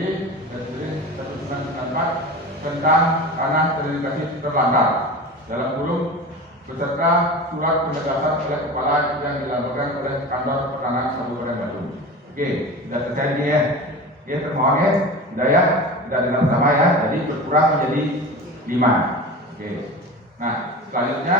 garis miring 1994 tentang tanah terindikasi terlantar dalam kurung beserta surat penegasan oleh kepala yang dilaporkan oleh kantor peternakan Kabupaten Bandung. Oke, sudah selesai ini ya. Oke, termohon ya, sudah ya, sudah dengar sama ya. Jadi berkurang menjadi 5. Oke. Nah, selanjutnya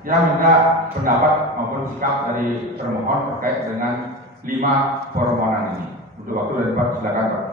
dia minta pendapat maupun sikap dari termohon terkait dengan 5 permohonan ini. Untuk waktu dan tempat silakan Pak.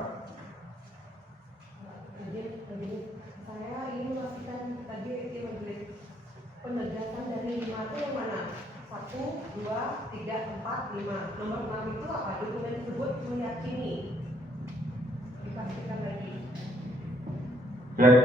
Saya ingin memastikan tadi penegasan dari 5 itu yang mana? 1, 2, 3, 4, 5. Nomor 6 itu apa? Dokumen tersebut meyakini. Dipastikan lagi. Baik,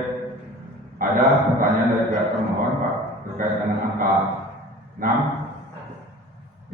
ada pertanyaan dari pihak termohon Pak terkait dengan angka 6,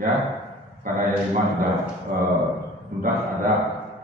ya, karena yang 5 sudah tuntas, ada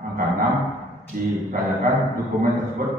angka 6 ditanyakan dokumen tersebut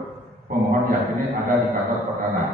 pemohon yakini ada di kantor peternak.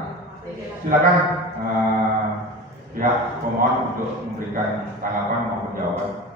Silakan pihak pemohon untuk memberikan tanggapan maupun jawaban.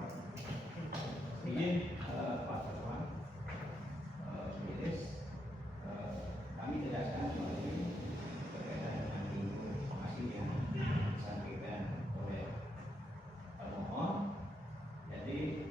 Ini Pak Sarwan, kami jelaskan kembali berkaitan dengan informasi yang disampaikan oleh pemohon. Jadi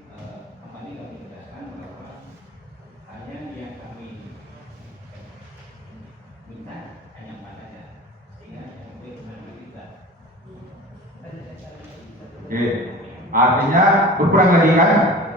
kembali kami jelaskan bahwa hanya yang kami minta hanya 4 saja, sehingga yang boleh mengambil kita. Oke, artinya berkurang lagi kan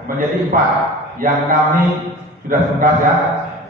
menjadi 4 yang kami sudah tuntas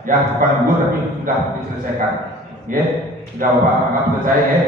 ya bukan gugur tapi sudah diselesaikan. Ya, sudah Bapak anggap selesai ya.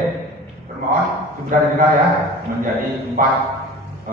Termohon sudah didengar ya menjadi 4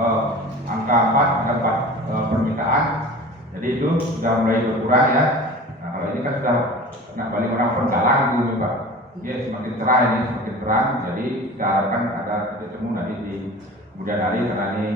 angka 4 ada 4 permintaan. Jadi itu sudah mulai berkurang ya. Nah, kalau ini kan sudah nak balik orang penggalang gitu Pak. Ya, semakin cerah ini, semakin terang. Jadi kita harapkan ada titik temu nanti di kemudian hari karena ini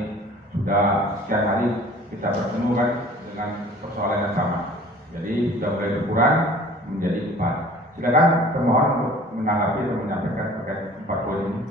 sudah sekian hari kita bertemu kan dengan persoalan yang sama. Jadi sudah mulai berkurang menjadi 4. Silakan termohon untuk menanggapi atau menyampaikan terkait 4 poin ini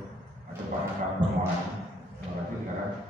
atau permohonan. Terima kasih. Silakan.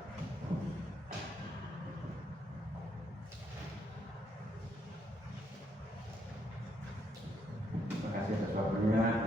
Terima kasih atas waktunya.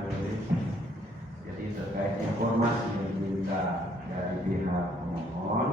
Jadi terkait informasi yang diminta dari pihak pemohon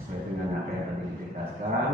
sesuai dengan apa yang tadi ditegaskan,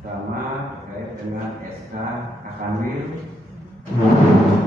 pertama terkait dengan SK Kakanwil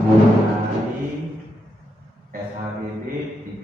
mengenai SHBB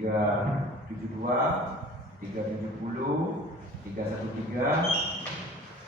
372, 370, 313,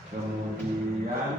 kemudian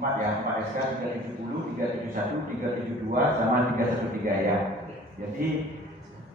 4 SK 370, 371, 372 sama 313 ya. Jadi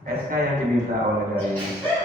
SK yang diminta oleh dari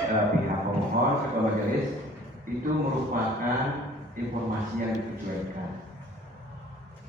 pihak pemohon ketua majelis itu merupakan informasi yang dikecualikan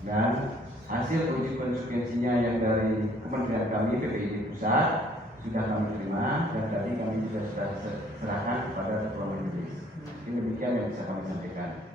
dan hasil uji konsekuensinya yang dari Kementerian kami PPID Pusat sudah kami terima dan tadi kami sudah serahkan kepada ketua majelis. Ini demikian yang bisa kami sampaikan.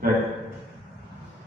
Baik.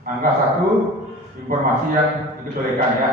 Angka 1 informasi yang dikecualikan ya.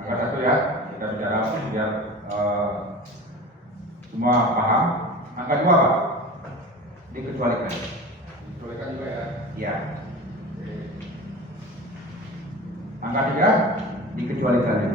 Angka 1 ya, kita bicara biar semua paham. Angka 2 Pak? Dikecualikan. Dikecualikan juga ya. Ya. Angka 3? Dikecualikan ya.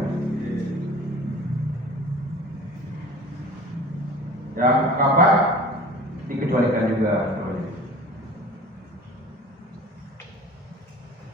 Yang angka 4? Dikecualikan juga.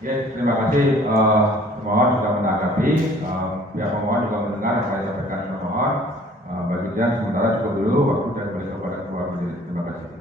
Ya, terima kasih pemohon sudah menanggapi. Pihak pemohon juga mendengar apa yang disampaikan pemohon. Bagi Dian sementara cukup dulu waktu dan kembali kepada ketua majelis. Terima kasih.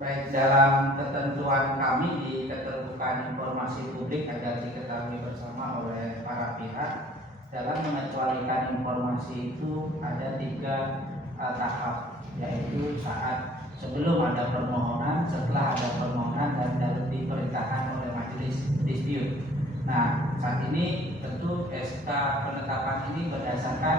Baik, dalam ketentuan kami di keterbukaan informasi publik agar diketahui bersama oleh para pihak, dalam mengecualikan informasi itu ada 3 tahap, yaitu saat sebelum ada permohonan, setelah ada permohonan, dan diperintahkan oleh majelis dispute. Nah, saat ini tentu SK penetapan ini berdasarkan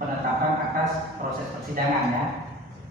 penetapan atas proses persidangan ya,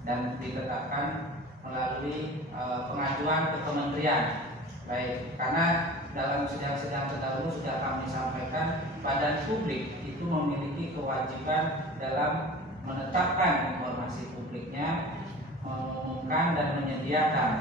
dan ditetapkan melalui pengajuan ke kementerian. Baik, karena dalam sidang-sidang terdahulu sudah kami sampaikan, badan publik itu memiliki kewajiban dalam menetapkan informasi publiknya, mengumumkan dan menyediakan,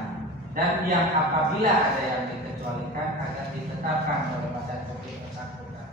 dan yang apabila ada yang dikecualikan agar ditetapkan oleh badan publik bersangkutan.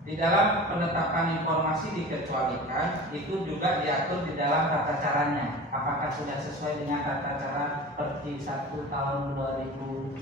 Di dalam penetapan informasi dikecualikan itu juga diatur di dalam tata caranya. Apakah sudah sesuai dengan tata cara Perti 1 tahun 2021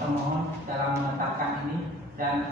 termohon dalam menetapkan ini, dan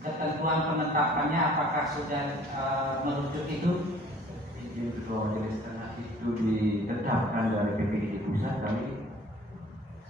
ketentuan penetapannya apakah sudah merujuk itu? Izin ketua majelis, karena itu ditetapkan dari PPD pusat, kami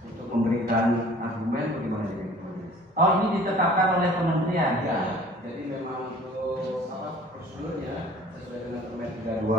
untuk memberikan argumen bagaimana dengan majelis. Oh, ini ditetapkan oleh kementerian. Ya, jadi memang untuk prosedurnya sesuai dengan Permen 32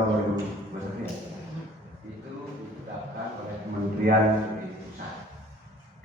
2021 itu ditetapkan oleh Kementerian Pusat.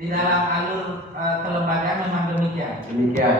Di dalam alur kelembagaan memang demikian. Demikian,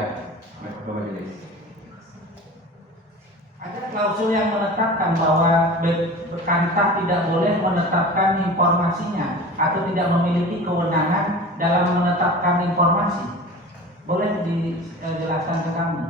ketua majelis. Ada klausul yang menetapkan bahwa Kantah tidak boleh menetapkan informasinya atau tidak memiliki kewenangan dalam menetapkan informasi. Boleh dijelaskan ke kami?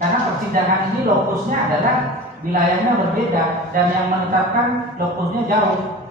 Karena persidangan ini lokusnya adalah wilayahnya berbeda, dan yang menetapkan lokusnya jauh.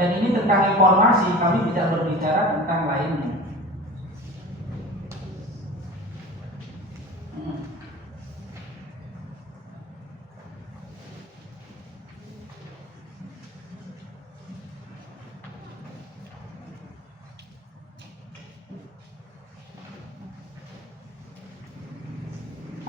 Dan ini tentang informasi, kami tidak berbicara tentang lainnya.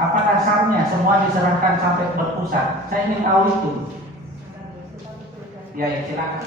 Apa dasarnya semua diserahkan sampai berpusat? Saya ingin tahu itu. Ya, silakan.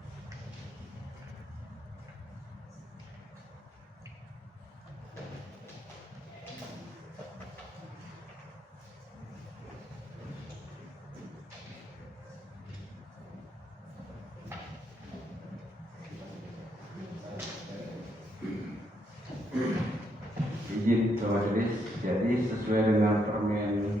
Izin ketua majelis, jadi sesuai dengan Permen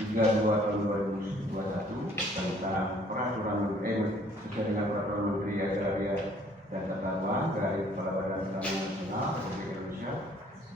32 tahun 2021 tentang peraturan menteri, sesuai dengan peraturan Menteri Agraria dan Tata Ruang dari Kepala Badan Pangan Nasional Republik Indonesia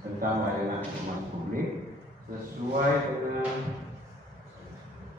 tentang layanan informasi publik, sesuai dengan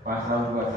pasal 21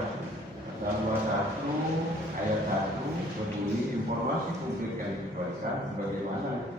ayat 1 berbunyi informasi publik yang dikecualikan sebagaimana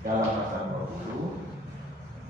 dalam pasal 20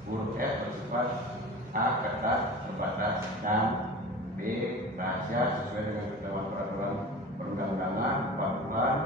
huruf F bersifat A ketat, terbatas, dan B rahasia sesuai dengan ketentuan peraturan perundang-undangan, kepatuhan,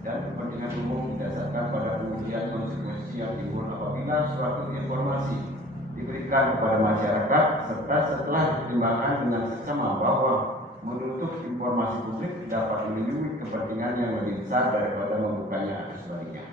dan kepentingan umum didasarkan pada pengujian konsekuensi yang timbul apabila suatu informasi diberikan kepada masyarakat serta setelah dipertimbangkan dengan seksama bahwa menutup informasi publik dapat melindungi kepentingan yang lebih besar daripada membukanya atau sebaliknya.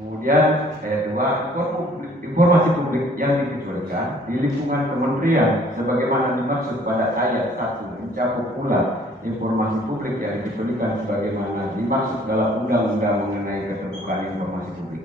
Kemudian ayat 2, informasi publik yang dikecualikan di lingkungan kementerian sebagaimana dimaksud pada ayat 1 mencakup pula informasi publik yang dikecualikan sebagaimana dimaksud dalam undang-undang mengenai keterbukaan informasi publik.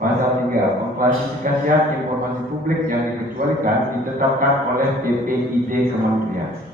Pasal 3, pengklasifikasian informasi publik yang dikecualikan ditetapkan oleh PPID Kementerian.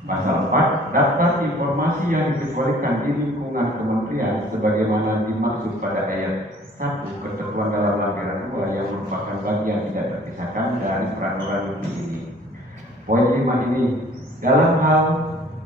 Pasal 4, daftar informasi yang dikecualikan di lingkungan kementerian sebagaimana dimaksud pada ayat 1 ketentuan dalam lampiran 2 yang merupakan bagian tidak terpisahkan dari peraturan menteri ini. Poin 5 ini, dalam hal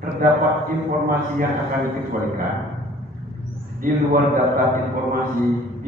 terdapat informasi yang akan dikecualikan di luar daftar informasi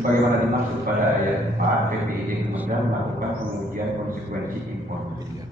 sebagaimana dimaksud pada ayat 4, PPID Kementerian melakukan pengujian konsekuensi informasi.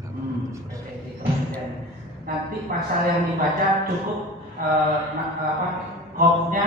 PPID Kementerian. Nanti pasal yang dibaca cukup kopnya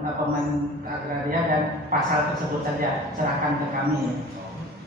Kemen Agraria dan pasal tersebut saja serahkan ke kami.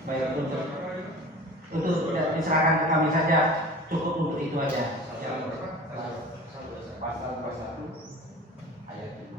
Baik, untuk diserahkan ke kami saja, cukup untuk itu aja. Pasal 21 ayat 5.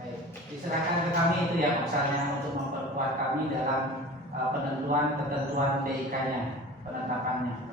Baik, diserahkan ke kami itu ya pasalnya untuk memperkuat kami dalam penentuan ketentuan DIK-nya, penetapannya.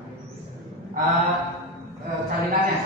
Salinannya,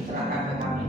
serahkan ke kami.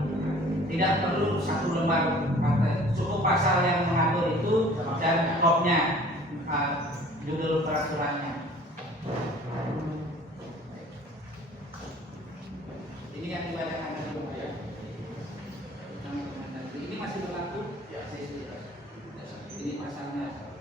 Tidak perlu satu lembar materi, cukup pasal yang mengatur itu dan kopnya, judul peraturannya. Ini yang dibacakan tadi ya. Ini masih berlaku? Ya. Ini pasalnya,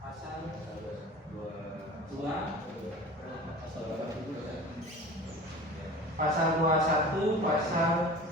pasal 2. Pasal 21, pasal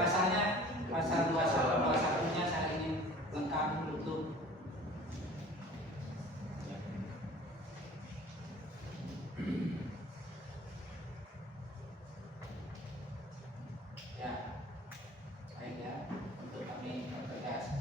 pasalnya pasal 21-nya saya ingin lengkap untuk ya, baik ya, untuk kami pertegas.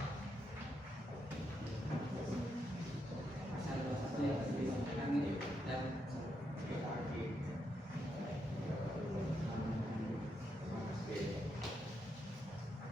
Pasal 21 yang tadi disampaikan dan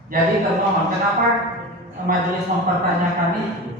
jadi termohon, kenapa majelis mempertanyakan itu?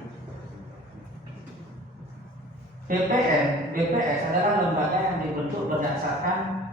BPS adalah lembaga yang dibentuk berdasarkan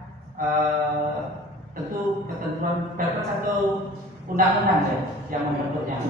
tentu ketentuan Perpres atau undang-undang ya yang membentuknya.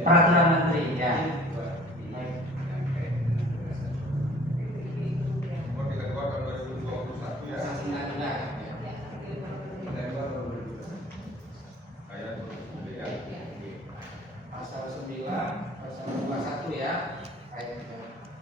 Peraturan Menteri ya. Pasal 9, pasal 21 ya.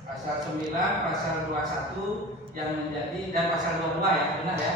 Pasal 9, pasal 21 yang menjadi dan pasal 22 ya, benar ya,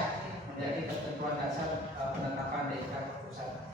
menjadi ketentuan dasar penetapan DIK pusat.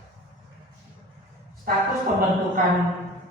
Status pembentukan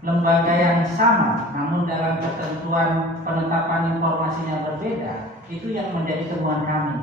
lembaga yang sama, namun dalam ketentuan penetapan informasinya berbeda, itu yang menjadi temuan kami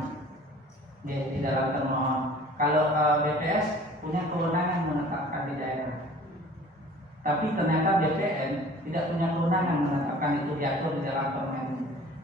di dalam termohon. Kalau BPS punya kewenangan menetapkan di daerah, tapi ternyata BPN tidak punya kewenangan menetapkan itu diatur di dalam permen.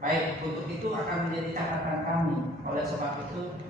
Baik, untuk itu akan menjadi catatan kami. Oleh sebab itu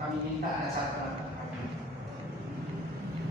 kami minta dasar penetapan kami.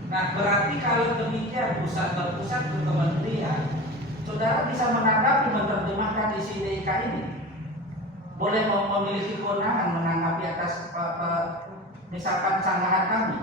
Nah, berarti kalau demikian pusat berpusat ke kementerian, saudara bisa menanggapi menerjemahkan isi DIK ini. Boleh memiliki kewenangan menanggapi atas misalkan sanggahan kami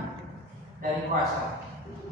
dari kuasa.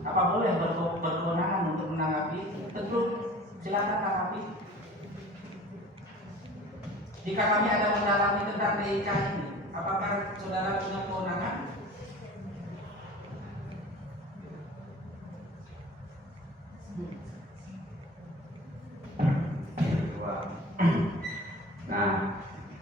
Apa boleh berkewenangan untuk menanggapi itu? Tentu silakan tanggapi. Jika kami ada mendalami tentang DIK ini, apakah saudara punya kewenangan? Nah,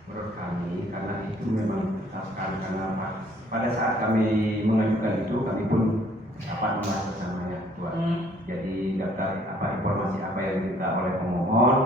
menurut kami karena itu memang karena pada saat kami mengajukan itu kami pun dapat membahas bersamanya, Tuan. Jadi daftar informasi apa yang diminta oleh pemohon,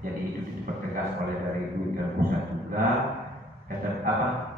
jadi itu dipertegas oleh dari Kementerian Pusat juga.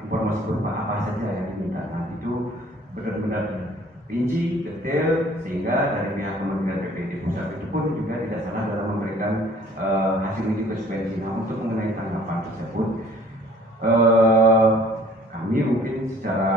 Informasi berupa apa saja yang diminta. Nah, itu benar-benar rinci, detail, sehingga dari pihak Kementerian PPD Pusat itu pun juga tidak salah dalam memberikan hasil uji konsekuensi. Nah, untuk mengenai tanggapan tersebut, kami mungkin secara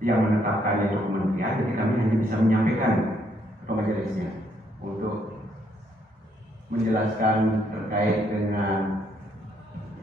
yang menetapkannya itu kementerian, jadi kami hanya bisa menyampaikan ke majelisnya untuk menjelaskan terkait dengan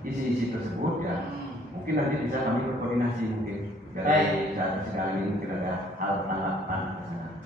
isi-isi tersebut, ya mungkin nanti bisa kami berkoordinasi mungkin dari saat persidangan ini mungkin ada hal tanggapan.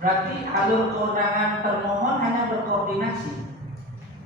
Berarti alur kewenangan termohon hanya berkoordinasi,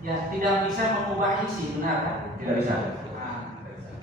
ya tidak bisa mengubah isi, benar kan? Tidak bisa. Nah,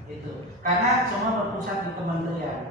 itu karena semua berpusat di kementerian.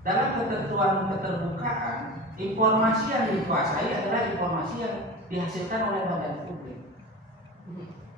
Dalam ketentuan keterbukaan, informasi yang dikuasai adalah informasi yang dihasilkan oleh badan publik.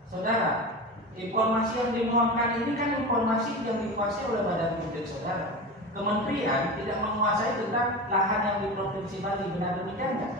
Saudara, informasi yang dimohonkan ini kan informasi yang dikuasai oleh badan publik, saudara. Kementerian tidak menguasai tentang lahan yang di Provinsi Bali, benar demikian enggak?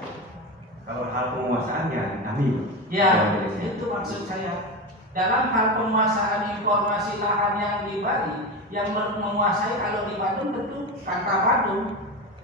Kalau hal penguasaannya kami. Ya, itu maksud saya. Dalam hal penguasaan informasi lahan yang di Bali, yang menguasai kalau di Bandung tentu Kanta Bandung,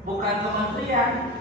bukan kementerian.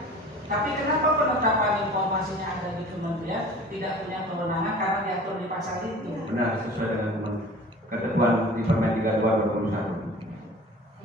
Tapi kenapa penetapan informasinya ada di kementerian tidak punya kewenangan karena diatur di pasal itu? Benar, sesuai dengan ketentuan di Permen 32/2021.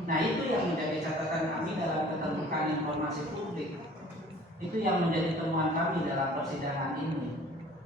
Nah, itu yang menjadi catatan kami dalam keterbukaan informasi publik. Itu yang menjadi temuan kami dalam persidangan ini.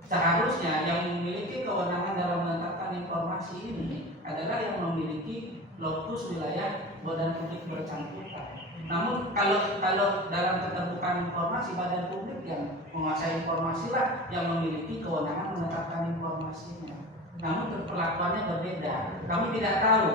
Seharusnya yang memiliki kewenangan dalam menetapkan informasi ini adalah yang memiliki lokus wilayah badan publik bersangkutan. Namun kalau dalam keterbukaan informasi, badan publik yang menguasai informasi lah yang memiliki kewenangan menetapkan informasinya. Namun perlakuannya berbeda. Kami tidak tahu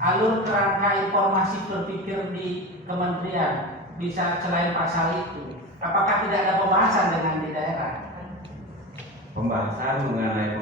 alur kerangka informasi berpikir di kementerian bisa selain pasal itu. Apakah tidak ada pembahasan dengan di daerah? Pembahasan mengenai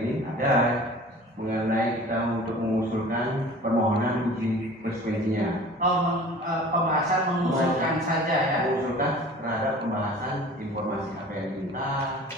ini ada mengenai kita untuk mengusulkan permohonan uji konsekuensinya. Pembahasan mengusulkan saja ya. Mengusulkan terhadap pembahasan informasi apa yang diminta.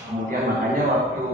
Kemudian makanya waktu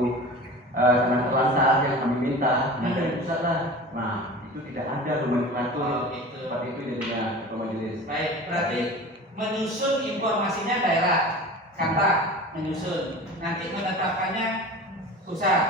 saat yang kami minta dari pusat lah. Nah, itu tidak ada nomenklatur seperti itu jadinya ketua majelis. Baik, berarti menyusun informasinya daerah, Kanta menyusun. Nanti menetapkannya pusat.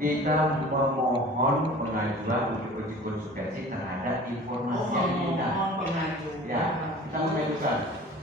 Kita memohon pengajuan untuk uji konsekuensi terhadap informasi yang diminta. Memohon pengajuan. Ya, kita mengajukan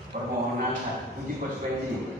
permohonan uji konsekuensi.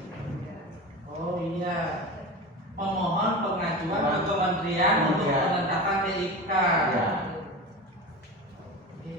Oh iya, memohon pengajuan ke kementerian untuk penetapan DIK. Ya. Oke.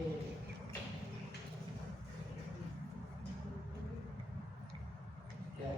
Ya,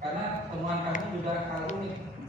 karena temuan kami juga kalau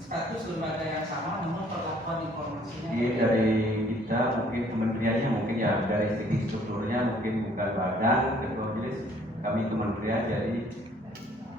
status lembaga yang sama, namun perlakuan informasinya. Jadi dari kita mungkin kementeriannya mungkin ya dari segi strukturnya mungkin bukan badan ketua majelis, kami kementerian jadi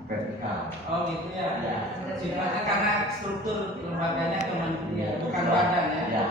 vertikal. Oh gitu ya. Ya. Sifatnya karena struktur lembaganya kementerian, bukan badan ya. Ya.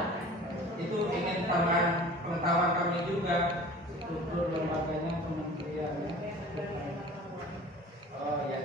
Itu ingin tambahan pengetahuan kami juga, struktur lembaganya kementerian ya. Oh ya.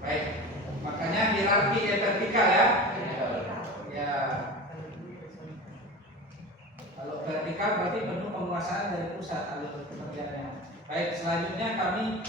Baik, makanya hierarki yang vertikal ya. Ya. Kalau vertikal berarti penuh penguasaan dari pusat alur pekerjaannya. Baik, selanjutnya kami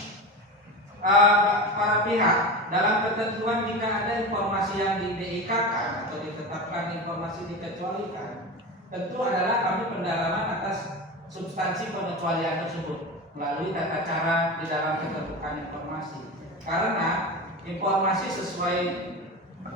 para pihak dalam ketentuan jika ada informasi yang di DIK-kan atau ditetapkan informasi dikecualikan, tentu adalah kami pendalaman atas substansi pengecualian tersebut melalui tata cara di dalam keterbukaan informasi. Karena informasi sesuai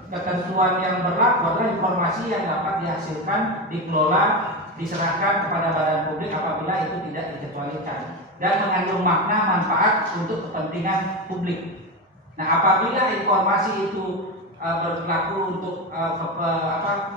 ketentuan yang berlaku adalah informasi yang dapat dihasilkan, dikelola, diserahkan kepada badan publik apabila itu tidak dikecualikan dan mengandung makna manfaat untuk kepentingan publik. Nah, apabila informasi itu berlaku untuk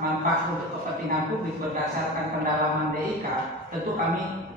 manfaat untuk kepentingan publik berdasarkan pendalaman DIK, tentu kami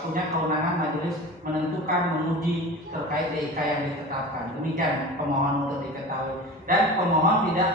punya kewenangan majelis menentukan menguji terkait DIK yang ditetapkan. Demikian pemohon untuk diketahui, dan pemohon tidak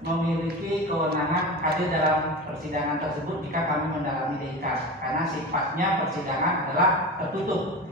memiliki kewenangan hadir dalam persidangan tersebut jika kami mendalami DIK karena sifatnya persidangan adalah tertutup.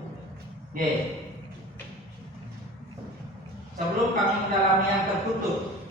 sebelum kami mendalami yang tertutup,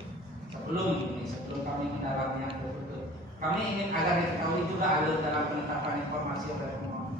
sebelum kami mendalami yang tertutup, kami ingin agar diketahui juga alur dalam penetapan informasi oleh pemohon.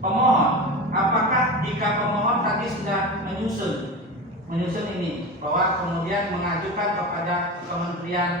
Pemohon, apakah jika pemohon tadi sudah menyusun ini, bahwa kemudian mengajukan kepada Kementerian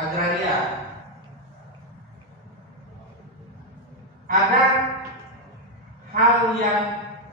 Agraria, ada hal yang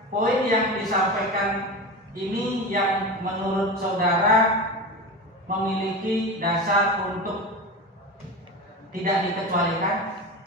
poin yang disampaikan ini yang menurut saudara memiliki dasar untuk tidak dikecualikan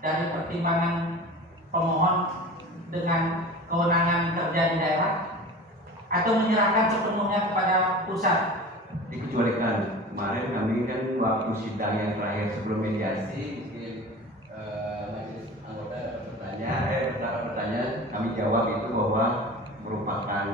dari pertimbangan pemohon dengan kewenangan kerja di daerah, atau menyerahkan sepenuhnya kepada pusat? Dikecualikan. Kemarin kami kan waktu sidang yang terakhir sebelum mediasi, mungkin majelis anggota dapat pertanyaan, kami jawab itu bahwa merupakan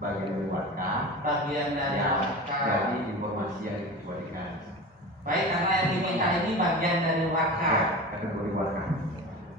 bagian dari warka. Bagian dari warka. Jadi informasi yang dikecualikan. Baik, karena yang diminta ini bagian dari warka. Ya, kategori warka.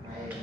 Baik.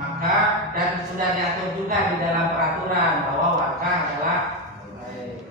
Maka dan sudah diatur juga di dalam peraturan bahwa warka adalah baik.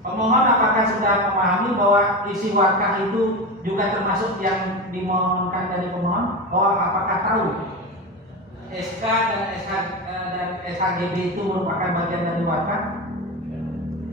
Pemohon apakah sudah memahami bahwa isi warkah itu juga termasuk yang dimohonkan dari pemohon? Bahwa apakah tahu SK dan SHGB itu merupakan bagian dari warkah?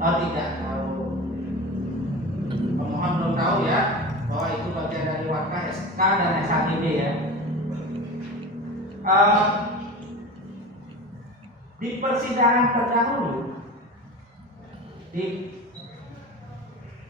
Oh, tidak tahu. Pemohon belum tahu ya bahwa itu bagian dari warkah SK dan SHGB ya. Di persidangan terdahulu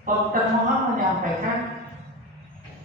termohon menyampaikan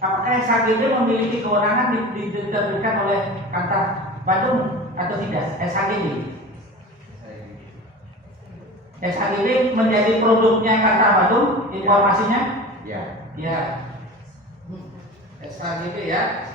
apakah SHGB memiliki kewenangan diterbitkan oleh Kantar Badung atau tidak? SHGB menjadi produknya Kantar Badung informasinya? Ya. Ya. SHGB ya.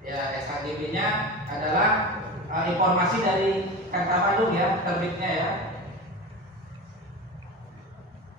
Ya, SHGB-nya adalah informasi dari Kantar Badung ya, terbitnya ya.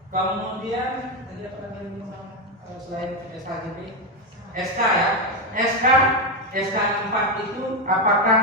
Kemudian tadi apa lagi selain SHGB? SK ya. SK 4 itu apakah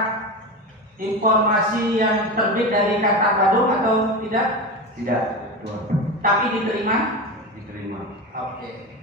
informasi yang terbit dari Kantar Badung atau tidak? Tidak. Tapi diterima? Diterima. Oke.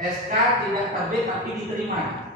SK tidak terbit tapi diterima.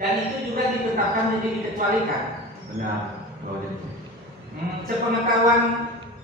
Dan itu juga ditetapkan menjadi dikecualikan. Benar. Sepengetahuan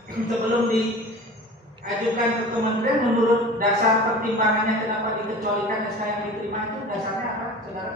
sebelum diajukan ke kementerian, menurut dasar pertimbangannya kenapa dikecualikan SK yang diterima itu dasarnya apa, saudara?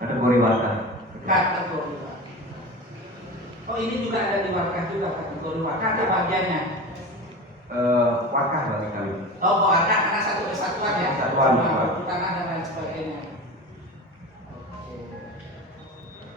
Kategori warka. Kategori warka. Oh, ini juga ada di warka juga kategori warka atau bagiannya? Warka bagi kami. Oh, warka karena satu kesatuan ya. Kesatuan. Tanah dan lain sebagainya. Oke.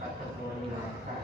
Kategori warka.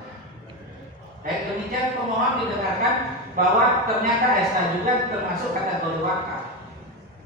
Baik, demikian pemohon didengarkan bahwa ternyata SK juga termasuk kategori warka.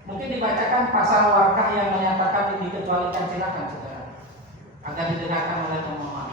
Mungkin dibacakan pasal warka yang menyatakan dikecualikan, silakan saudara, agar didengarkan oleh pemohon.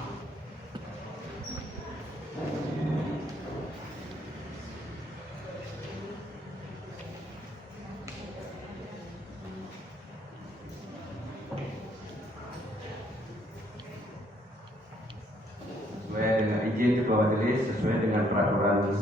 Sesuai dengan izin Ketua Majelis, sesuai dengan peraturan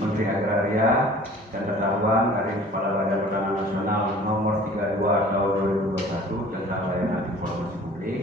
Menteri Agraria dan Tata Ruang Garing Kepala Badan Pangan Nasional Nomor 32 Tahun 2021 tentang layanan informasi publik.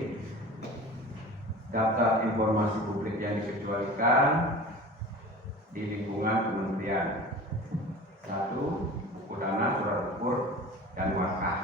Daftar informasi publik yang dikecualikan di lingkungan kementerian: 1. Buku dana, surat ukur, dan wakaf.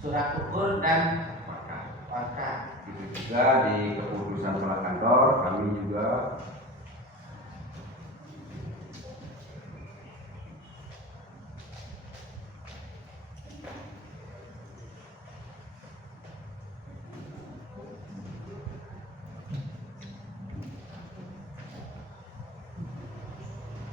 Surat ukur dan Wakaf. wakaf. Itu juga di keputusan kepala kantor kami juga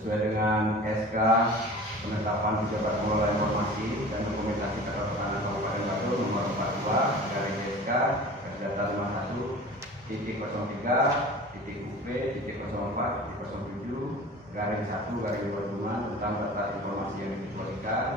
sesuai dengan SK penetapan pejabat pengelola informasi dan dokumentasi Kata Pertanahan Kabupaten Badung nomor 42 garing SK data 51 titik 03 titik UP titik 04 titik 07 garing 1/25 tentang data informasi yang dikecualikan.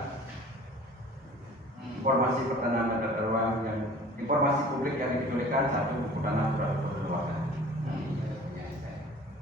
Informasi pertanaman data ruang yang informasi publik yang dikecualikan 1 buku tanah surat berkeluarga.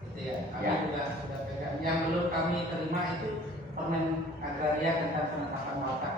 Itu ya. Kami Ya. sudah pegang. Yang belum kami terima itu Permen Agraria tentang penetapan warga.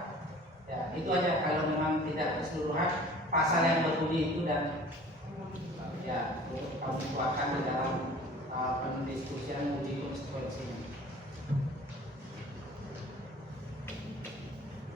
Ya, itu aja kalau memang tidak keseluruhan pasal yang berbunyi itu dan ya untuk kami kuatkan di dalam pendiskusian uji konsekuensinya.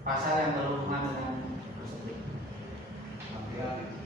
Pasal yang berhubungan dengan tersebut.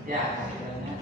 Ya, akhirnya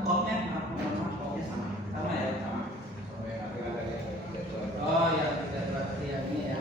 koknya sama ya, sama. Oh ya, tidak berarti yang ini ya,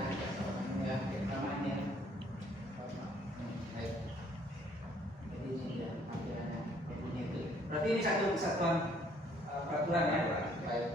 ya namanya. Baik. Jadi ini ya tampilannya berbunyi itu. Berarti ini satu kesatuan peraturan ya, baik.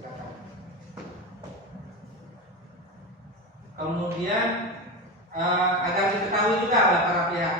Silakan. Kemudian agar diketahui juga oleh para pihak,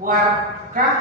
warkah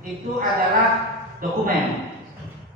itu adalah dokumen,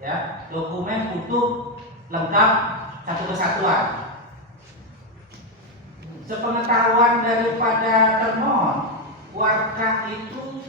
ya, dokumen utuh lengkap satu kesatuan. Sepengetahuan daripada termohon, warkah itu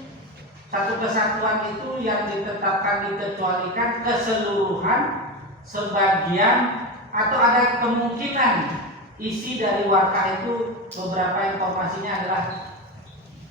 satu kesatuan itu yang ditetapkan dikecualikan keseluruhan, sebagian, atau ada kemungkinan isi dari warkah itu beberapa informasinya adalah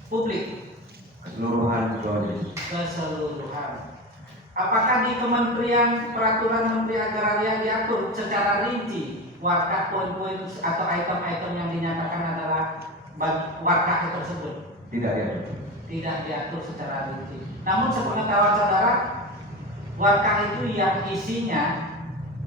publik. Keseluruhan kecuali. Keseluruhan. Apakah di Kementerian Peraturan Menteri Agraria diatur secara rinci warkah poin-poin atau item-item yang dinyatakan adalah warkah tersebut? Tidak ya. Tidak diatur secara rinci. Namun sepengetahuan saudara, warkah itu yang isinya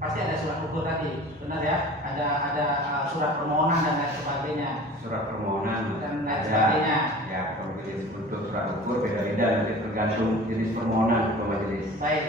pasti ada surat ukur tadi, benar ya? Ada surat permohonan dan lain sebagainya. Surat permohonan Dan lain ada. sebagainya. Ya, kalau jenis untuk surat ukur beda-beda, nanti tergantung jenis permohonan ke majelis. Baik,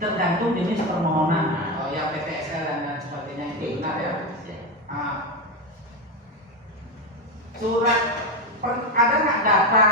tergantung jenis permohonan. Oh ya, PTSL dan lain sebagainya itu benar ya. Ada nggak data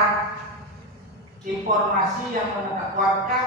informasi yang menetap warkah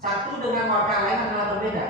satu dengan warkah lain adalah berbeda?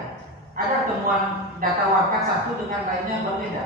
Ada temuan data warkah satu dengan lainnya berbeda?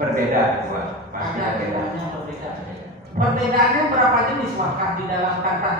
Berbeda, Pak. Pasti Ada berbeda. temuannya berbeda. Perbedaannya berapa jenis warkah di dalam kata?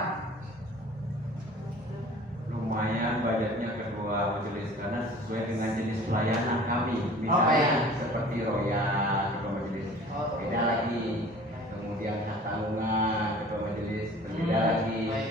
Lumayan banyaknya kedua majelis karena sesuai dengan jenis pelayanan kami. baik. Misalnya seperti royal kedua majelis Oh, beda lagi. Kemudian hak tanggungan kedua majelis berbeda lagi. Baik.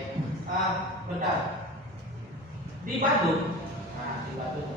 Bentar. Di Badung, di Badung,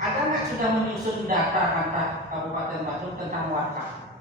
ada nggak sudah menyusun data kata Kabupaten Badung tentang warkah?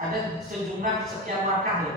Ada sejumlah sekian warkah ya,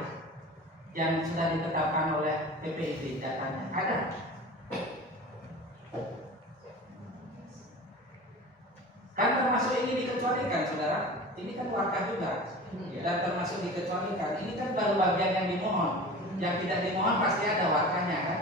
yang sudah ditetapkan oleh PPID datanya. Ada? Kan termasuk ini dikecualikan, saudara. Ini kan warkah juga, dan termasuk dikecualikan. Ini kan baru bagian yang dimohon. Yang tidak dimohon pasti ada warkahnya kan?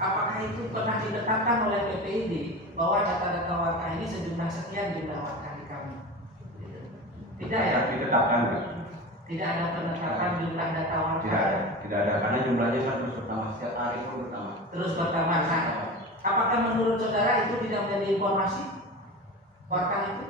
Apakah itu pernah ditetapkan oleh PPID bahwa data-data warkah ini sejumlah sekian jumlah warkah di kami? Tidak ya? Ditetapkan, Pak. Tidak ada penetapan jumlah data warkah. Tidak ada karena jumlahnya kan terus bertambah setiap hari pun bertambah. Terus bertambah. Nah, apakah menurut saudara itu tidak menjadi informasi warkah itu?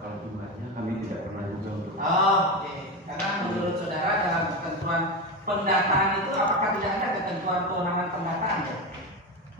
Kalau jumlahnya kami tidak pernah juga untuk. Oh, oke. Karena menurut saudara dalam ketentuan pendataan itu apakah tidak ada ketentuan kewenangan pendataan ya?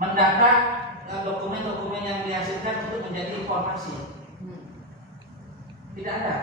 Mendata dokumen-dokumen yang dihasilkan untuk menjadi informasi. Tidak ada.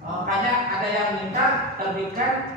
Makanya ada yang minta terbitkan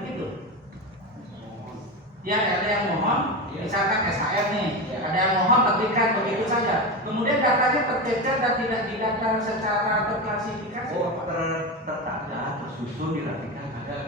begitu. Ya, ada yang mohon, misalkan SHM nih, ada yang mohon terbitkan begitu saja. Kemudian datanya tercecer dan tidak didata secara terklasifikasi. Tertata, tersusun, dirapikan ada.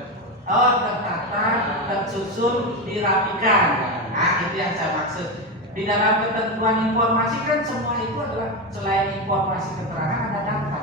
Tertata, tersusun, dirapikan. Nah, itu yang saya maksud. Di dalam ketentuan informasi kan semua itu adalah selain informasi keterangan ada data.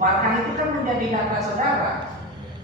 Warkah itu kan menjadi data saudara.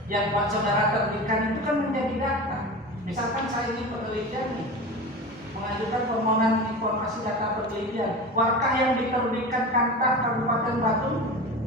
Yang buat saudara terbitkan itu kan menjadi data. Misalkan saya ingin penelitian nih, mengajukan permohonan informasi data penelitian. Warkah yang diterbitkan Kantah Kabupaten Badung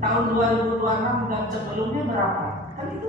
tahun 2026 dan sebelumnya berapa? Kan itu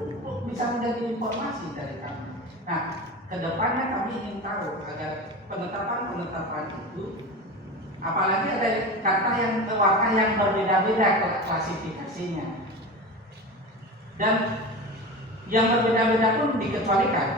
bisa menjadi informasi dari kami. Nah, kedepannya kami ingin tahu agar penetapan itu, apalagi ada kata yang warna yang berbeda-beda klasifikasinya, dan yang berbeda-beda pun dikecualikan.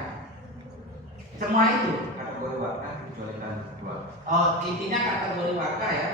Semua itu Kategori warna dikecualikan dua. oh, intinya kategori warga ya.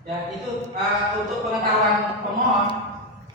Dan itu untuk pengetahuan pemohon,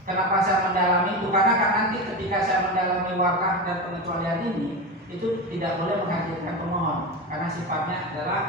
kenapa saya mendalami itu, karena kan nanti ketika saya mendalami warga dan pengecualian ini, itu tidak boleh menghadirkan pemohon karena sifatnya adalah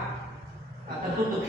tertutup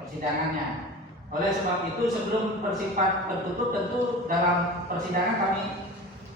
persidangannya. Oleh sebab itu sebelum bersifat tertutup, tentu dalam persidangan kami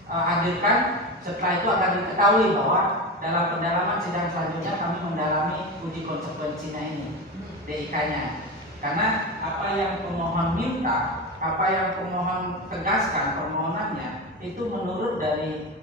hadirkan. Setelah itu akan diketahui bahwa dalam pendalaman sidang selanjutnya kami mendalami uji konsekuensinya ini, DIK-nya. Karena apa yang pemohon minta, apa yang pemohon tegaskan permohonannya, itu menurut dari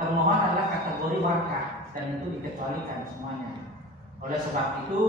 termohon adalah kategori warga dan itu dikecualikan semuanya. Oleh sebab itu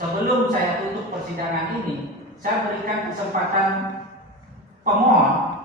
sebelum saya tutup persidangan ini, saya berikan kesempatan pemohon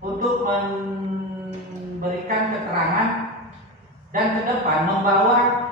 untuk memberikan keterangan dan ke depan membawa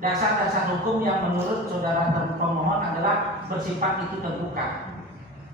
dasar-dasar hukum yang menurut saudara pemohon adalah bersifat itu terbuka.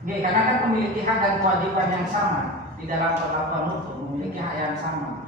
Karena kan memiliki hak dan kewajiban yang sama di dalam perlakuan hukum, memiliki hak yang sama.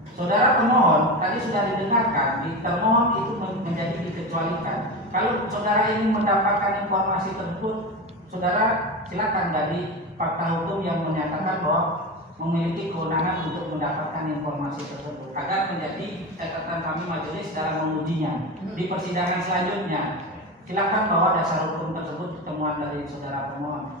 Saudara pemohon tadi sudah didengarkan, di termohon itu menjadi dikecualikan. Kalau saudara ingin mendapatkan informasi tersebut, saudara silakan dari fakta hukum yang menyatakan bahwa memiliki kewenangan untuk mendapatkan informasi tersebut agar menjadi catatan kami majelis dalam mengujinya. Di persidangan selanjutnya silakan bawa dasar hukum tersebut temuan dari saudara pemohon.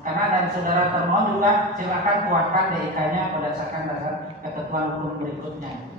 Karena dan saudara termohon juga silakan kuatkan DIK-nya berdasarkan dasar ketentuan hukum berikutnya.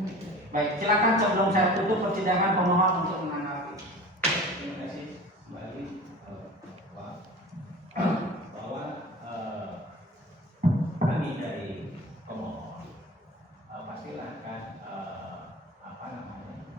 Baik, silakan sebelum saya tutup persidangan pemohon untuk menanggapi. Terima kasih kembali Pak, bahwa kami dari pemohon pastilah akan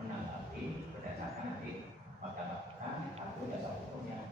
menanggapi berdasarkan nanti fakta-fakta atau dasar hukum yang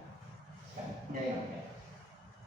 Ya.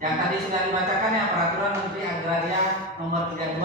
Yang tadi sudah dibacakan ya, peraturan Menteri Agraria nomor 32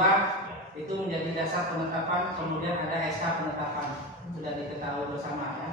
itu menjadi dasar penetapan, kemudian ada SK penetapan sudah diketahui bersama ya.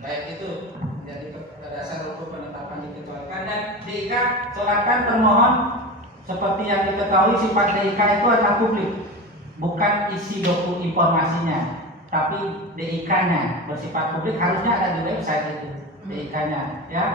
Baik, itu menjadi dasar hukum penetapan dikecualikan. Dan DIK silakan termohon, seperti yang diketahui sifat DIK itu adalah publik, bukan isi dokumen informasinya, tapi DIK-nya bersifat publik, harusnya ada di website itu DIK-nya ya.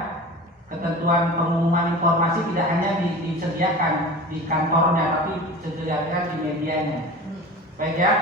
Ketentuan pengumuman informasi tidak hanya disediakan di kantornya, tapi disediakan di medianya. Baik ya,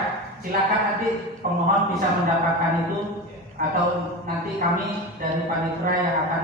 silakan nanti pemohon bisa mendapatkan itu, atau nanti kami dari panitia yang akan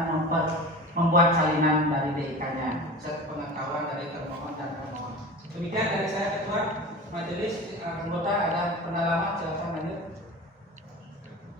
membuat salinan dari DIK-nya, sepengetahuan dari termohon dan termohon. Demikian dari saya, Ketua Majelis. Anggota ada pendalaman, silakan lanjut.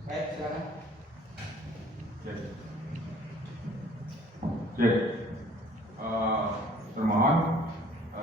Baik, silakan. Termohon,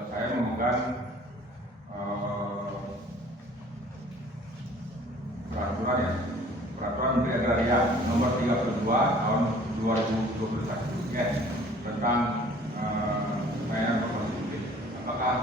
saya memegang peraturan Menteri Agraria nomor 32 tahun 2021 ya, tentang pelayanan informasi publik. Apakah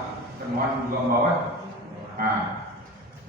termohon juga membawa? Nah,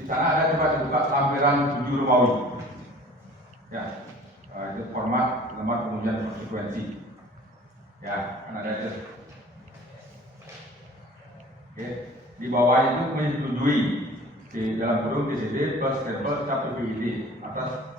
di sana ada, coba dibuka lampiran 7 Romawi. Ya, itu format lembar pengujian konsekuensi. Ya, kan ada itu. Oke, di bawah itu menyetujui di dalam kurung TCD plus stempel cap PPID atas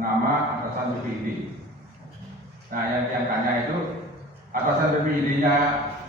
nama atasan PPID. Nah, yang diangkatnya itu atasan PPID-nya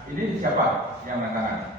ini siapa yang menandatangani?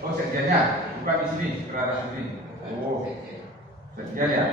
Oh, sekjennya, bukan di sini, kerana sini. Oh, sekjen ya.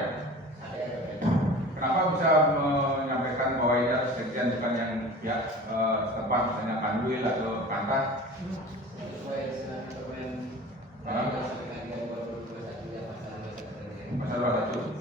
Kenapa bisa menyampaikan bahwa ini adalah sekjen bukan yang pihak tempat, misalnya Kanwil atau Kantas? Pasal 21.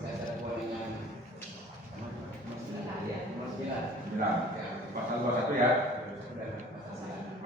9. Pasal 21 ya.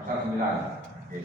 Pasal 9. Oke.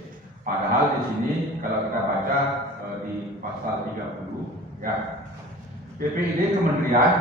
Padahal di sini kalau kita baca di pasal 30 ya, PPID Kementerian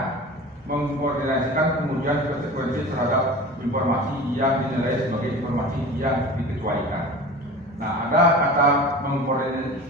mengkoordinasikan pengujian konsekuensi terhadap informasi yang dinilai sebagai informasi yang dikecualikan. Nah, ada kata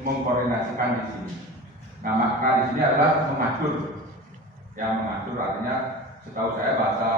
mengkoordinasikan di sini. Nah, makna di sini adalah mengatur. Yang mengatur artinya, setahu saya bahasa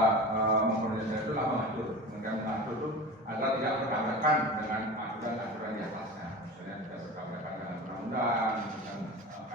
mengkoordinasi itu adalah mengatur. Kemudian mengatur itu agar tidak bertabrakan dengan aturan-aturan di atasnya. Misalnya tidak bertabrakan dengan undang-undang, dengan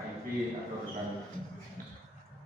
KIP, atau dengan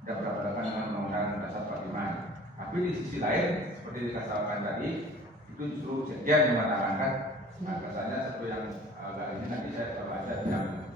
tidak bertabrakan dengan Undang-Undang Dasar 45. Tapi di sisi lain, seperti dikatakan tadi, itu justru sekjen yang menangankan. Nah, rasanya satu yang agak ini nanti saya baca di yang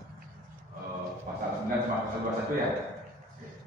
pasal 9 sama pasal 21 ya.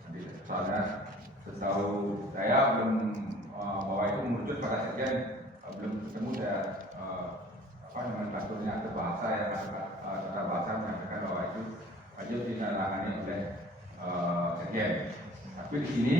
Nanti soalnya setahu saya belum bahwa itu merujuk pada sekjen, belum ketemu saya nomenklaturnya atau bahasa ya, kata bahasa mengatakan bahwa itu wajib ditangani oleh sekjen. Tapi di sini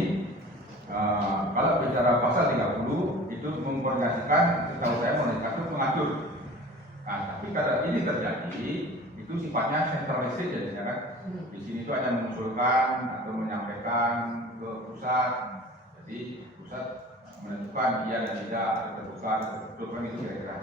kalau bicara pasal 30 itu mengkoordinasikan, setahu saya mengatur. Nah, tapi kalau ini terjadi itu sifatnya sentralistik jadinya kan. Di sini itu hanya mengusulkan atau menyampaikan ke pusat. Jadi pusat menentukan iya dan tidak, atau terbuka, tertutup kan itu kira-kira.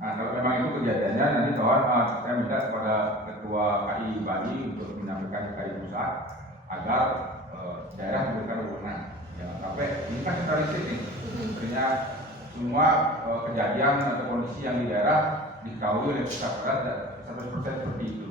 Nah, kalau memang itu kejadiannya nanti kawan saya minta kepada ketua KI Bali untuk menyampaikan ke KI pusat agar daerah memberikan wewenang. Jangan sampai ini kan sentralistik nih. Sebenarnya semua kejadian atau kondisi yang di daerah diketahui oleh pusat, 100% seperti itu.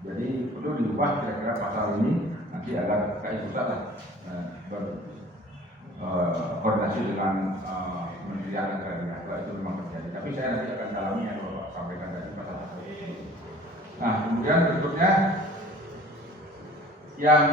Jadi perlu diubah kira-kira pasal ini nanti agar KI pusat lah koordinasi dengan Kementerian Agraria kalau itu memang terjadi. Tapi saya nanti akan dalami yang Bapak sampaikan tadi pasal 1. Nah, kemudian berikutnya yang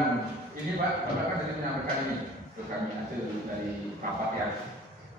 ini Pak, Bapak kan tadi menyampaikan ini ke kami hasil dari rapat ya.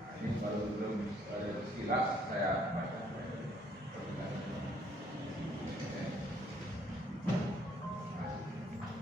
Nah, ini baru belum sekilas saya baca.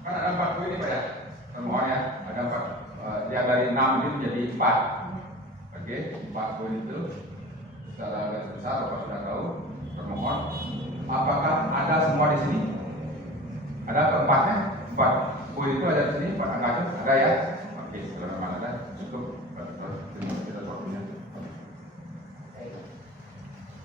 Kan ada 4 poin ini Pak ya, termohon ya, ada 4, yang dari 6 ini menjadi 4. Oke, 4 poin itu secara garis besar Bapak sudah tahu. Termohon, apakah ada semua di sini? Ada keempatnya? 4 poin itu ada di sini, 4 angka itu ada ya? Oke, kalau memang ada cukup. Terima kasih waktunya.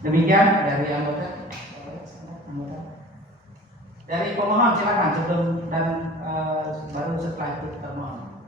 Demikian dari anggota. Dari pemohon silakan sebelum dan baru setelah itu termohon.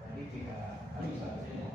Dari pihak kami selanjutnya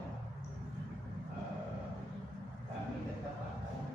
kami tetap akan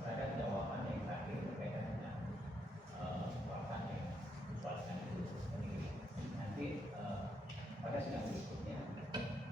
pada jawaban yang terakhir berkaitan dengan bahasan yang usulkan itu sendiri. Nanti pada sidang berikutnya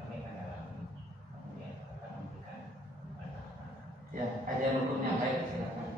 kami akan dalami, kemudian akan memberikan pandangan. Ya, kajian hukumnya baik silakan.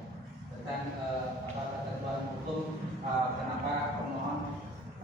Tentang ketentuan hukum kenapa pemohon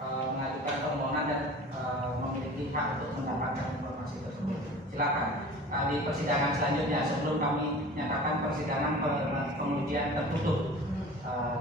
mengajukan permohonan dan memiliki hak untuk mendapatkan informasi tersebut. Silakan di persidangan selanjutnya sebelum kami nyatakan persidangan pengujian tertutup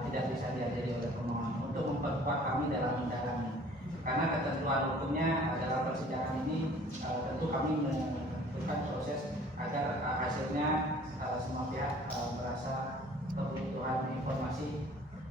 tidak bisa dihadiri oleh pemohon untuk memperkuat kami dalam mendalami. Karena ketentuan hukumnya dalam persidangan ini tentu kami melakukan proses agar hasilnya semua pihak merasa kebutuhan informasi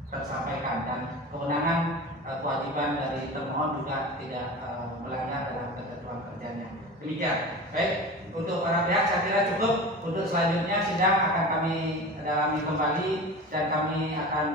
tersampaikan dan kewenangan kewajiban dari termohon juga tidak melanggar dalam ketentuan kerjanya. Demikian. Baik, untuk para pihak saya kira cukup. Untuk selanjutnya sidang akan kami dalami kembali dan kami akan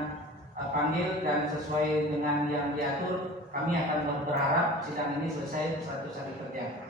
panggil dan sesuai dengan yang diatur kami akan berharap sidang ini selesai 100 hari kerja.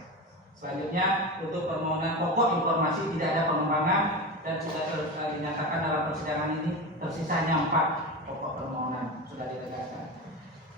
Selanjutnya untuk permohonan pokok informasi tidak ada pengembangan dan sudah dinyatakan dalam persidangan ini tersisanya 4 pokok permohonan sudah ditegaskan.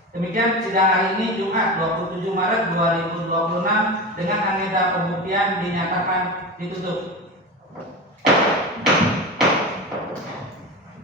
Demikian sidang hari ini Jumat 27 Maret 2026 dengan agenda pembuktian dinyatakan ditutup.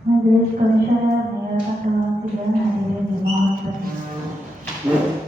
Majelis Komisioner menyatakan dalam sidang hadirin dimohon berdiri.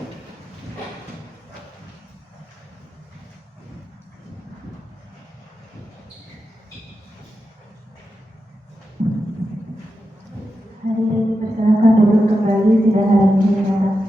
Hadirin dipersilakan duduk kembali, sidang hari ini dinyatakan